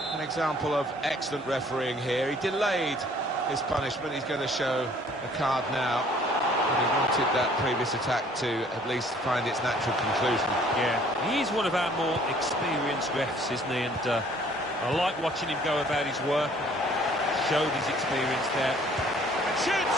An example of excellent refereeing here. He delayed his punishment. He's going to show a card now. And he wanted that previous attack to at least find its natural conclusion. Yeah, he's one of our more experienced refs, isn't he? And I like watching him go about his work. Showed his experience there. And shoots!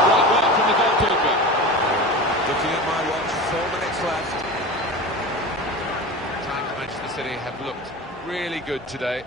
Great work from the goalkeeper. Looking at my watch, 4 minutes left. Time for Manchester City have looked really good today,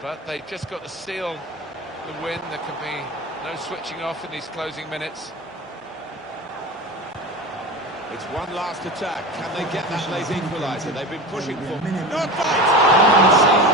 but they've just got to seal the win. There can be no switching off in these closing minutes. It's one last attack. Can they get that late equaliser? They've been pushing for... Not fight!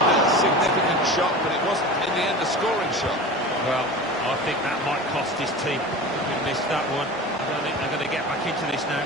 That significant shot, but it wasn't in the end a scoring shot. Well, I think that might cost his team. If we missed that one, I don't think they're going to get back into this now.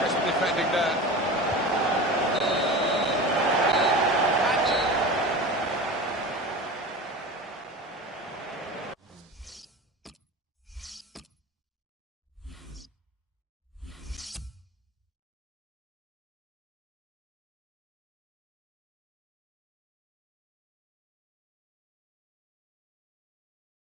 Crisp defending there.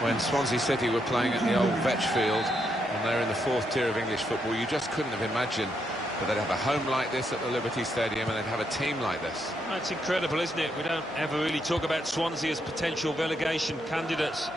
When Swansea City were playing at the old Vetch Field, And they're in the fourth tier of English football. You just couldn't have imagined that they'd have a home like this at the Liberty Stadium and they'd have a team like this. That's incredible, isn't it? We don't ever really talk about Swansea as potential relegation candidates.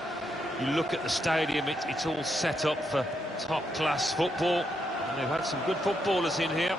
You look at the stadium, it's all set up for top-class football. And they've had some good footballers in here.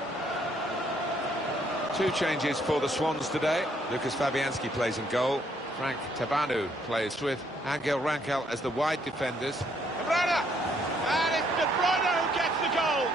2 changes for the Swans today. Lucas Fabianski plays in goal. Frank Tabanu plays with Angel Rangel as the wide defenders. Bruyne! And it's De Bruyne who gets the goal!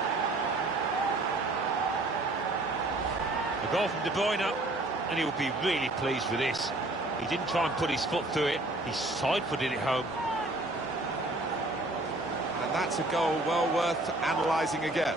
A goal from De Bruyne, and he'll be really pleased with this. He didn't try and put his foot through it, he side-footed it home. And that's a goal well worth analysing again.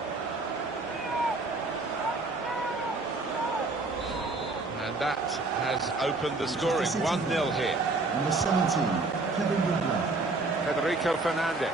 And that has opened the scoring. 1-0 here. Number 17, Kevin De Bruyne. Federico Fernandez.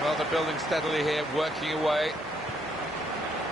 Well, they're building steadily here, working away.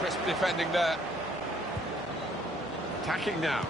Crisp defending there. Attacking now.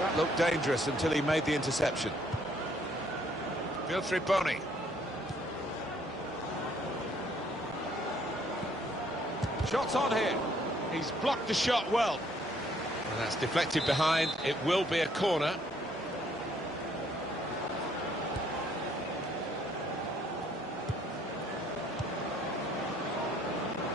That looked dangerous until he made the interception. Bruyne. Shots on here. He's blocked the shot well. And that's deflected behind. It will be a corner.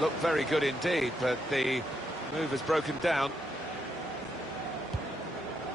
Looked very good indeed, but the move has broken down.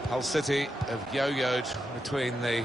Hull City have yo-yoed between the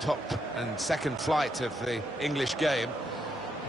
top and second flight of the English game.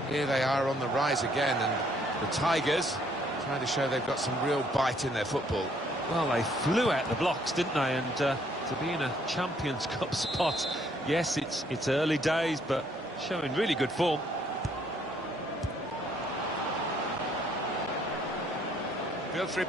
Here they are on the rise again, and the Tigers trying to show they've got some real bite in their football. Well, they flew out the blocks, didn't they? And to be in a Champions Cup spot, yes, it's early days, but showing really good form.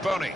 Bruyne.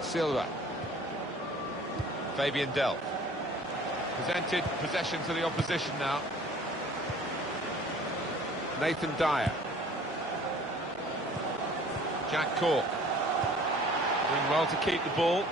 Silva. Fabian Delph. Presented possession to the opposition now. Nathan Dyer. Jack Cork. Doing well to keep the ball.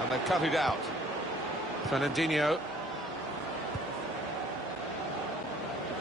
And they've cut it out. Fernandinho.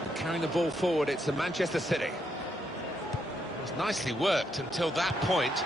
And carrying the ball forward, it's the Manchester City. It was nicely worked until that point.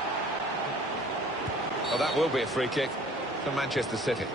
Oh, that will be a free kick for Manchester City.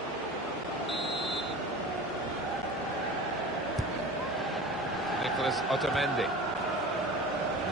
Nicolas Otamendi.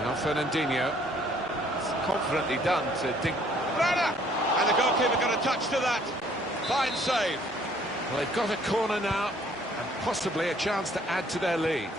Now Fernandinho. It's confidently done to dig. And the goalkeeper got a touch to that. Fine save. Well, they've got a corner now and possibly a chance to add to their lead.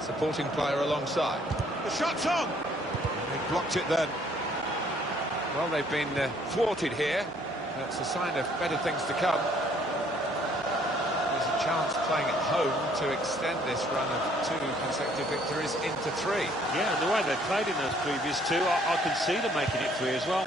Supporting player alongside. The shot's on. They blocked it then. Well, they've been thwarted here. That's a sign of better things to come. There's a chance playing at home to extend this run of 2 consecutive victories into 3. Yeah, and the way they played in those previous 2, I can see them making it 3 as well.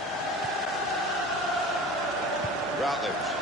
Routledge.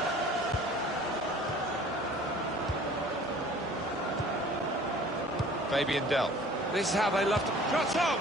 Fabian Delph. This is how they love to... Shot's on.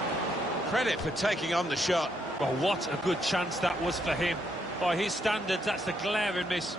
Credit for taking on the shot. Well, what a good chance that was for him. By his standards, that's the glaring miss.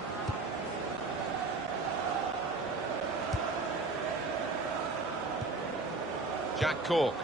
Jack Cork.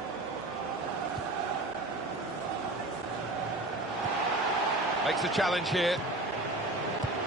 Makes the challenge here.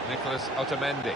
Nicolas Otamendi.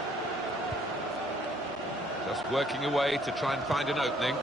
Just working away to try and find an opening.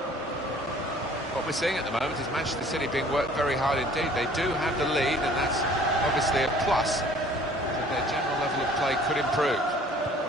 What we're seeing at the moment is Manchester City being worked very hard indeed. They do have the lead, and that's obviously a plus. So their general level of play could improve.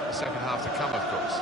The second half to come, of course.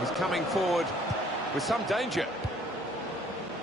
He's coming forward with some danger.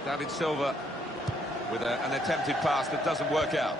David Silva with an attempted pass that doesn't work out.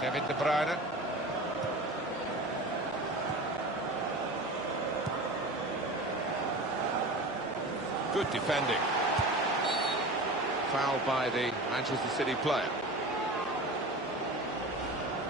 Kevin De Bruyne. Good defending. Foul by the Manchester City player.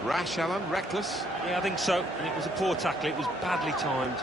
Rash, Alan, reckless? Yeah, I think so. And it was a poor tackle. It was badly timed.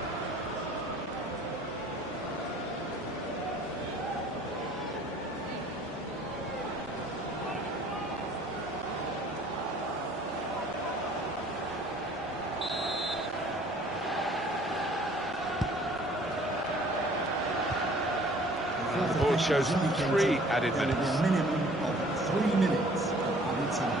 scoreboard shows 3 added There will be minutes. a minimum of 3 minutes of added time.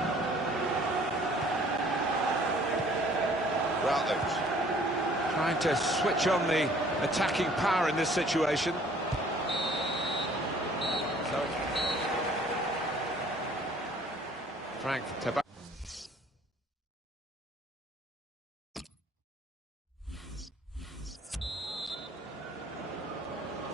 Routledge trying to switch on the attacking power in this situation. So Frank Tabak.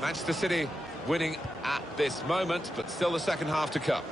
Manchester City winning at this moment, but still the second half to come.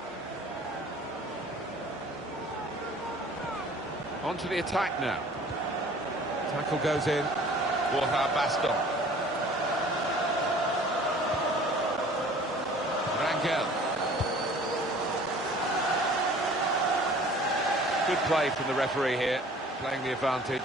On to the attack now. Tackle goes in. Borja Baston. Rangel. Good play from the referee here, playing the advantage.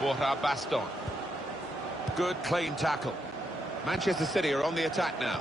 Borja Baston. Good, clean tackle. Manchester City are on the attack now.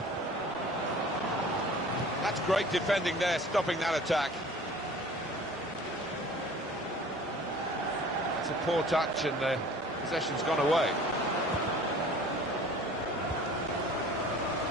That's great defending there, stopping that attack. It's a poor touch and the possession's gone away.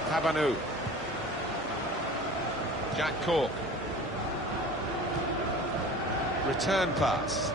Tabanu. Jack Cork. Return pass.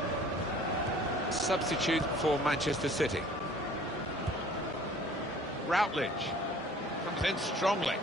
Substitute for Manchester City. Routledge comes in strongly.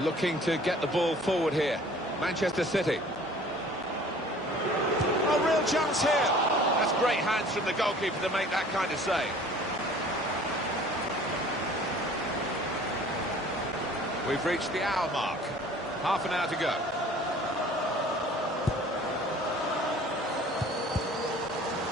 Looking to get the ball forward here. Manchester City. Oh, real chance here. That's great hands from the goalkeeper to make that kind of save. We've reached the hour mark. Half an hour to go.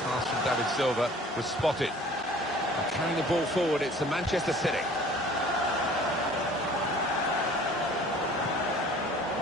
Pass from David Silva was spotted. And carrying the ball forward, it's the Manchester City.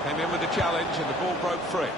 Came in with the challenge and the ball broke free.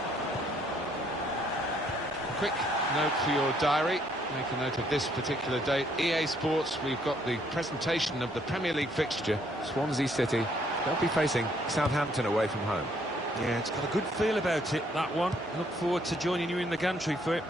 Quick note for your diary. Make a note of this particular date. EA Sports, we've got the presentation of the Premier League fixture. Swansea City, they'll be facing Southampton away from home. Yeah, it's got a good feel about it, that one. Look forward to joining you in the gantry for it.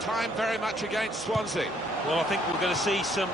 Time very much against Swansea. Well, I think we're going to see some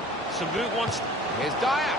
root ones. Here's Dyer.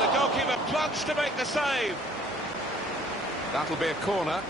The goalkeeper plunged to make the save. That'll be a corner.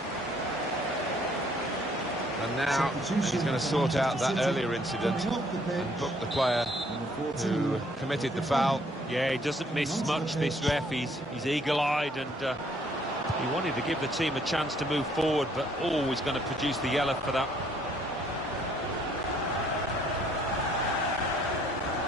And now he's going to sort out that earlier incident and book the player who committed the foul. Yeah, he doesn't miss much, this ref. He's eagle-eyed and he wanted to give the team a chance to move forward, but always going to produce the yellow for that.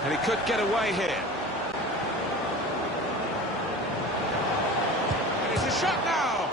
And he could get away here. And it's a shot now.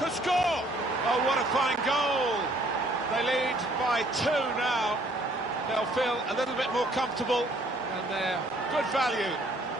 Could score. Oh, what a fine goal. They lead by 2 now. They'll feel a little bit more comfortable, and they're good value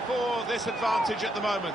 for this advantage at the moment.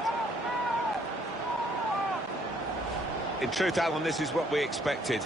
In truth, Alan, this is what we expected.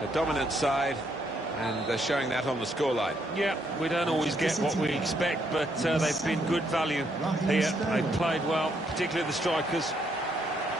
A dominant side, and they're showing that on the scoreline. Yeah, we don't always get what we expect, but they've been good value here. They've played well, particularly the strikers.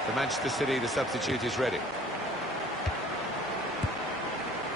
For Manchester City, the substitute is ready.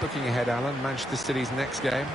Looking ahead, Alan, Manchester City's next game.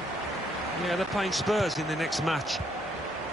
Yeah, they're playing Spurs in the next match,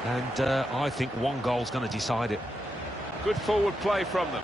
and I think one goal's going to decide it. Good forward play from them.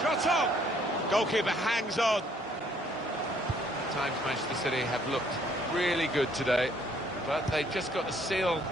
Shot on! Goalkeeper hangs on. At times Manchester City have looked really good today, but they've just got to seal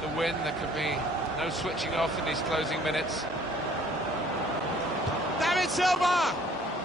the win. There could be no switching off in these closing minutes. David Silva!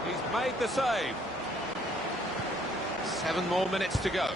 He's made the save. 7 more minutes to go.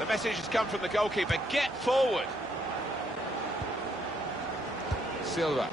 The message has come from the goalkeeper. Get forward. Silva.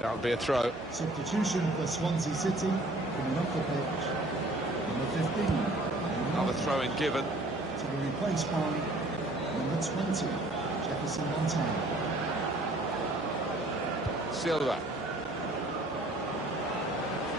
That'll be a throw. Substitution for Swansea City coming off the pitch. Number 15. Another throw-in given. To be replaced by number 20, Jefferson Montana. Silva.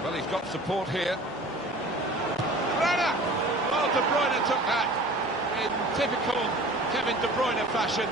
Well, he's got support here. Bruyne! Well, De Bruyne took that in typical Kevin De Bruyne fashion.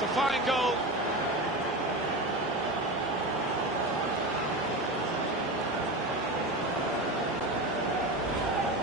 It's a fine goal.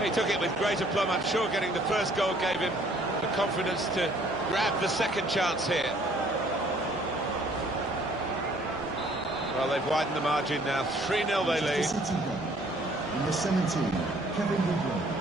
He took it with great aplomb. I'm sure getting the first goal gave him the confidence to grab the second chance here. Well, they've widened the margin now. 3-0 they lead. City goal. Number 17, Kevin De Bruyne.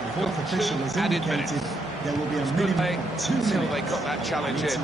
The fourth official has added indicated minutes. there will be a Good minimum play of 2 minutes until they got that challenge in.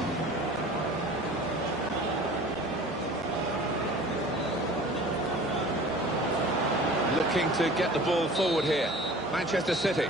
Looking to get the ball forward here. Manchester City.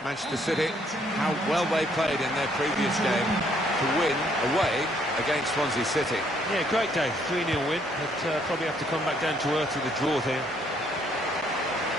Manchester City, how well they played in their previous game to win away against Swansea City. Yeah, great day, 3-0 win, but probably have to come back down to earth with a draw here.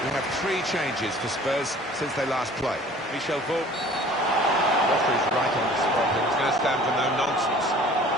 We have 3 changes for Spurs since they last played. Michel Vaughan, referee's right on the spot, and he's going to stand for no nonsense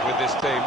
with this team.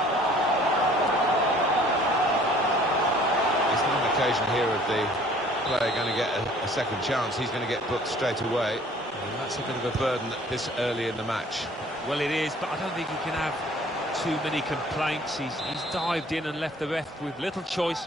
It's not an occasion here of the player going to get a second chance. He's going to get booked straight away. And that's a bit of a burden this early in the match. Well, it is, but I don't think he can have too many complaints. He's dived in and left the ref with little choice.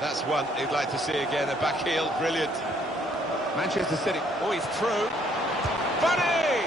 That's one he'd like to see again, a back heel, brilliant. Manchester City, oh, he's through. Bunny!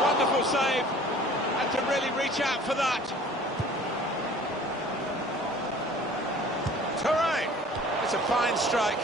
Wonderful save, had to really reach out for that. Toure! It's a fine strike,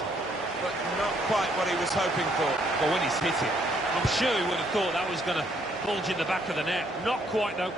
but not quite what he was hoping for. Well, when he's hit it, I'm sure he would have thought that was going to bulge in the back of the net. Not quite, though.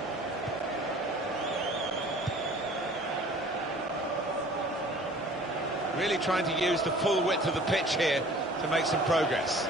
Really trying to use the full width of the pitch here to make some progress.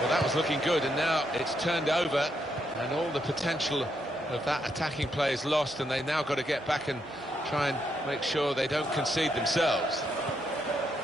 Well, that was looking good, and now it's turned over, and all the potential of that attacking play is lost, and they've now got to get back and try and make sure they don't concede themselves.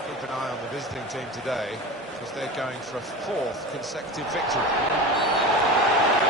Keep an eye on the visiting team today, because they're going for a 4th consecutive victory.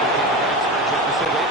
Against Manchester City.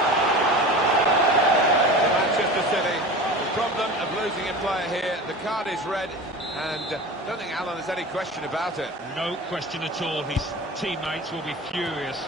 Manchester City. The problem of losing a player here, the card is red, and I don't think Alan has any question about it. No question at all. His teammates will be furious.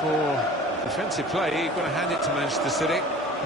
For defensive play, you've got to hand it to Manchester City.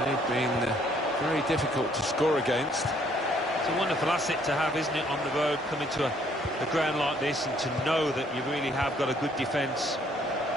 They've been very difficult to score against. It's a wonderful asset to have, isn't it, on the road, coming to a ground like this, and to know that you really have got a good defence.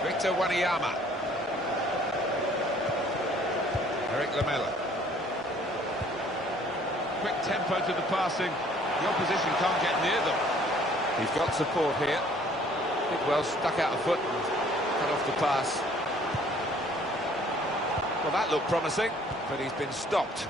Victor Wanyama. Eric Lamela. Quick tempo to the passing. The opposition can't get near them. He's got support here. Bidwell stuck out a foot and cut off the pass. Well, that looked promising, but he's been stopped.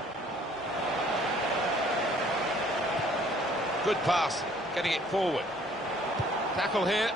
Good pass, getting it forward. Tackle here.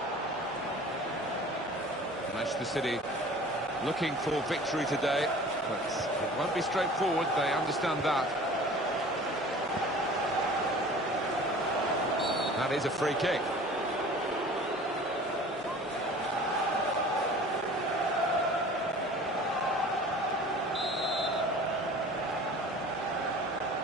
Manchester City looking for victory today, but it won't be straightforward, they understand that. That is a free kick.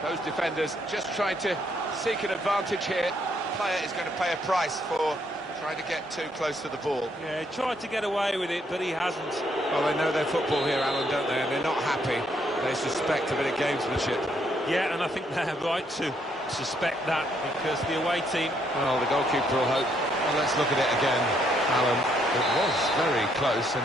Those defenders just trying to seek an advantage here. The player is going to pay a price for trying to get too close to the ball. Yeah, he tried to get away with it, but he hasn't. Well, they know their football here, Alan, don't they? And they're not happy. They suspect a bit of gamesmanship. Yeah, and I think they're right to suspect that, because the away team... Well, the goalkeeper will hope. Well, let's look at it again, Alan. It was very close, and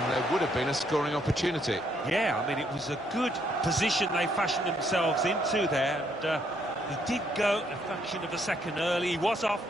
there would have been a scoring opportunity. Yeah, I mean, it was a good position they fashioned themselves into there, and he did go a fraction of a second early. He was off.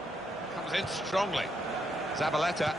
Comes in strongly. Zabaleta.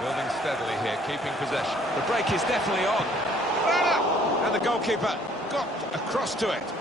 Building steadily here, keeping possession. The break is definitely on. And the goalkeeper got across to it.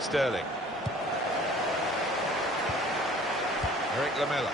Sterling. Eric Lamela.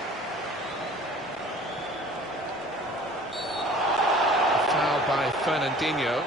Foul by Fernandinho.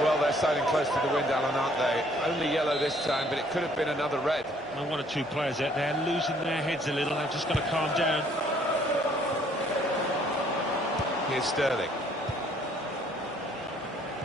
Well, they're sailing close to the wind, Alan, aren't they? Only yellow this time, but it could have been another red. Well, one or two players out there losing their heads a little. They've just got to calm down. Here's Sterling.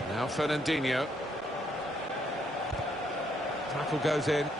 Now Fernandinho. Tackle goes in. Big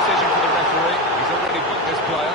decision for the referee. He's already booked this player.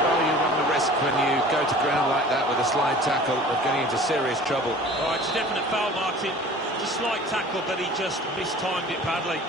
Well, you run the risk when you go to ground like that with a slide tackle of getting into serious trouble. Oh, it's a definite foul, Martin. It's a slight tackle, but he just mistimed it badly.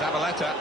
Zabaleta.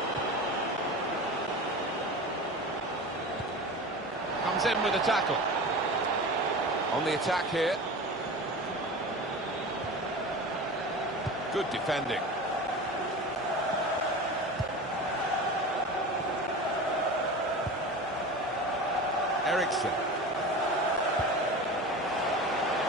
Comes in with a tackle. On the attack here. Good defending. Eriksson.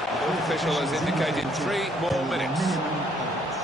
The ball official has indicated 3 more minutes.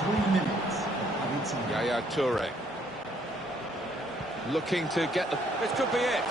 3 minutes of added time. Yaya Toure. Looking to get the... This could be it.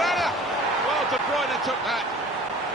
Well, De Bruyne took that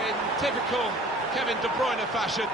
in typical Kevin De Bruyne fashion.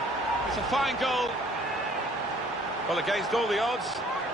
It's a fine goal. Well, against all the odds,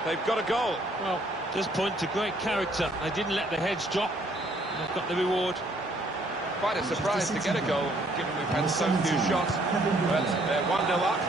they've got a goal. Well, just point to great character. They didn't let the heads drop. They've got the reward. Quite a surprise to get a goal, given we've had so few shots. But they're 1-0 up.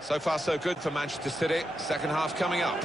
So far, so good for Manchester City. Second half coming up.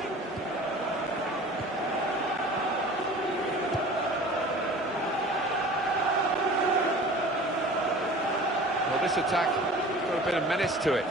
Well, this attack got a bit of menace to it.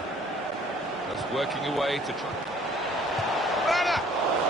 Just working away to try.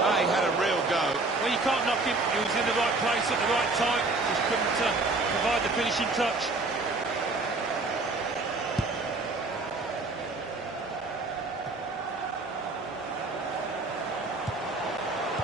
Ah, he had a real go. Well, you can't knock him. He was in the right place at the right time. Just couldn't provide the finishing touch.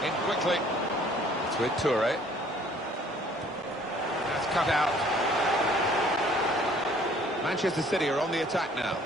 In quickly. It's with Toure. That's cut out. Manchester City are on the attack now.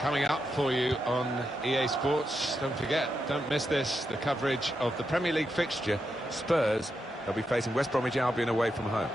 Coming up for you on EA Sports, don't forget, don't miss this, the coverage of the Premier League fixture. Spurs, they'll be facing West Bromwich Albion away from home.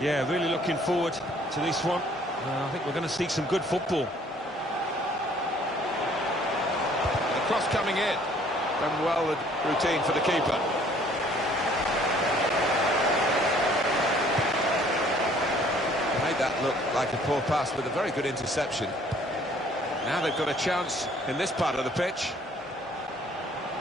Yeah, really looking forward to this one. I think we're going to see some good football. The cross coming in. Done well, the routine for the keeper. Made that look like a poor pass with a very good interception. Now they've got a chance in this part of the pitch.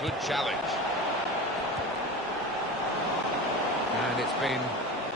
Good challenge. it's been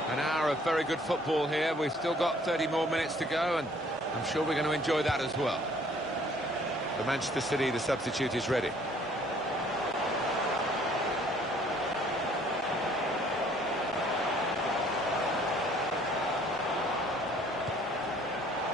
an hour of very good football here. We've still got 30 more minutes to go, and I'm sure we're going to enjoy that as well. For Manchester City, the substitute is ready.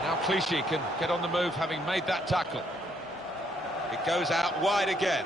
Now Clichy can get on the move, having made that tackle. It goes out wide again.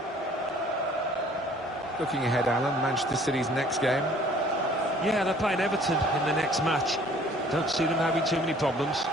Looking ahead, Alan, Manchester City's next game. Yeah, they're playing Everton in the next match. Don't see them having too many problems.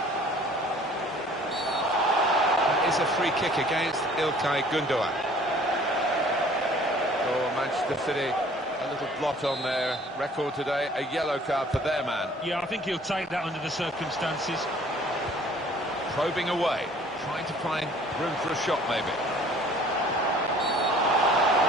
That is a free kick against Ilkay Gundogan. Oh, Manchester City, a little blot on their record today. A yellow card for their man. Yeah, I think he'll take that under the circumstances. Probing away, trying to find room for a shot, maybe.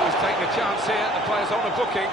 He's taking a chance here. The player's on a booking.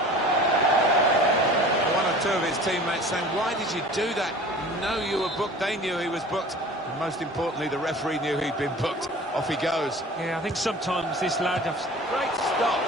One or two of his teammates saying, "Why did you do that? You know you were booked." They knew he was booked. And most importantly, the referee knew he'd been booked. Off he goes. Yeah, I think sometimes this lad... Great stop.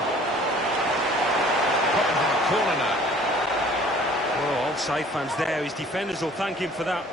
Tottenham corner now. Oh, old save fans there. His defenders will thank him for that.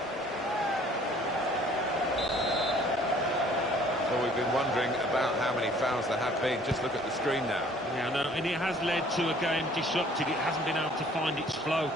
Well, we've been wondering about how many fouls there have been. Just look at the screen now. Yeah, no, and it has led to a game disrupted. It hasn't been able to find its flow.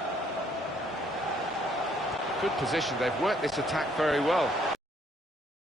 Good position. They've worked this attack very well.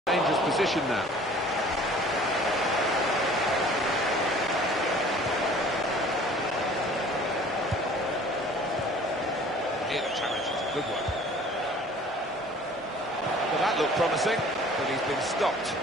Dangerous position now. Here the challenge is a good one. Well, that looked promising, but he's been stopped.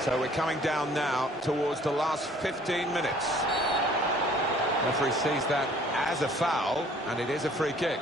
So we're coming down now towards the last 15 minutes. Referee sees that as a foul, and it is a free kick.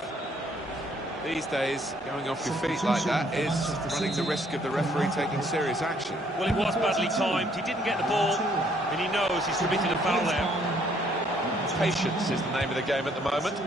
These days, going off your feet like that is running the risk of the referee taking serious action. Well, it was badly timed. He didn't get the ball, and he knows he's committed a foul there. Patience is the name of the game at the moment.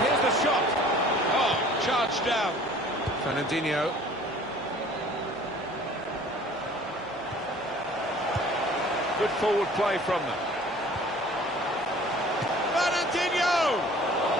Here's the shot. Oh, charged down. Fernandinho. Good forward play from them. Fernandinho!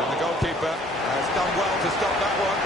And the goalkeeper has done well to stop that one.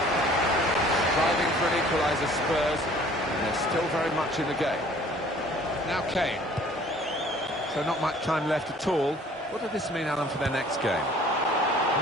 Striving for an equaliser, Spurs, and they're still very much in the game. Now Kane. So not much time left at all. What does this mean, Alan, for their next game?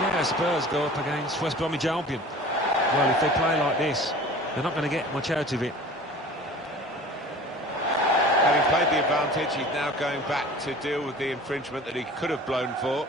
Yeah, Spurs go up against West Bromwich Albion. Well, if they play like this, they're not going to get much out of it. Having played the advantage, he's now going back to deal with the infringement that he could have blown for,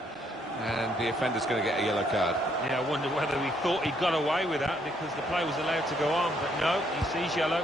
and the offender's going to get a yellow card. Yeah, I wonder whether he thought he got away with that because the play was allowed to go on, but no, he sees yellow.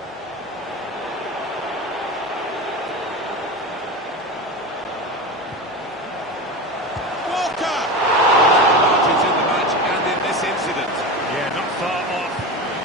Walker! Advantage in the match and in this incident. Yeah, not far off.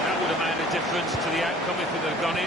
That would have made a difference to the outcome if it had gone in.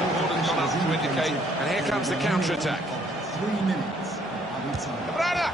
The order's gone up to indicate, and here comes the counter-attack. 3 minutes of added time. Bruyne!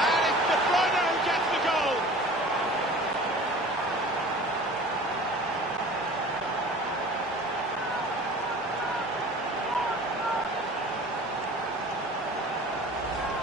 And it's De Bruyne who gets the goal!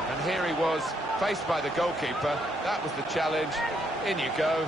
And here he was, faced by the goalkeeper. That was the challenge. In you go.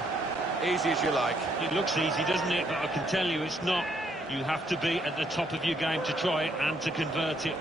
Easy as you like. It looks easy, doesn't it? But I can tell you it's not. You have to be at the top of your game to try it and to convert it.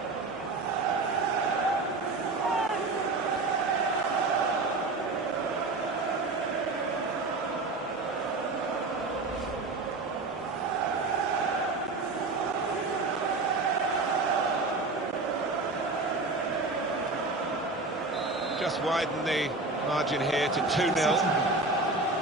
Just widen the margin here to 2-0.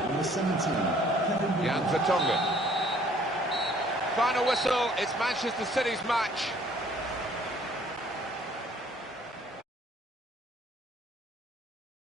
Number 17, Jan Vertonghen. Final whistle, it's Manchester City's match.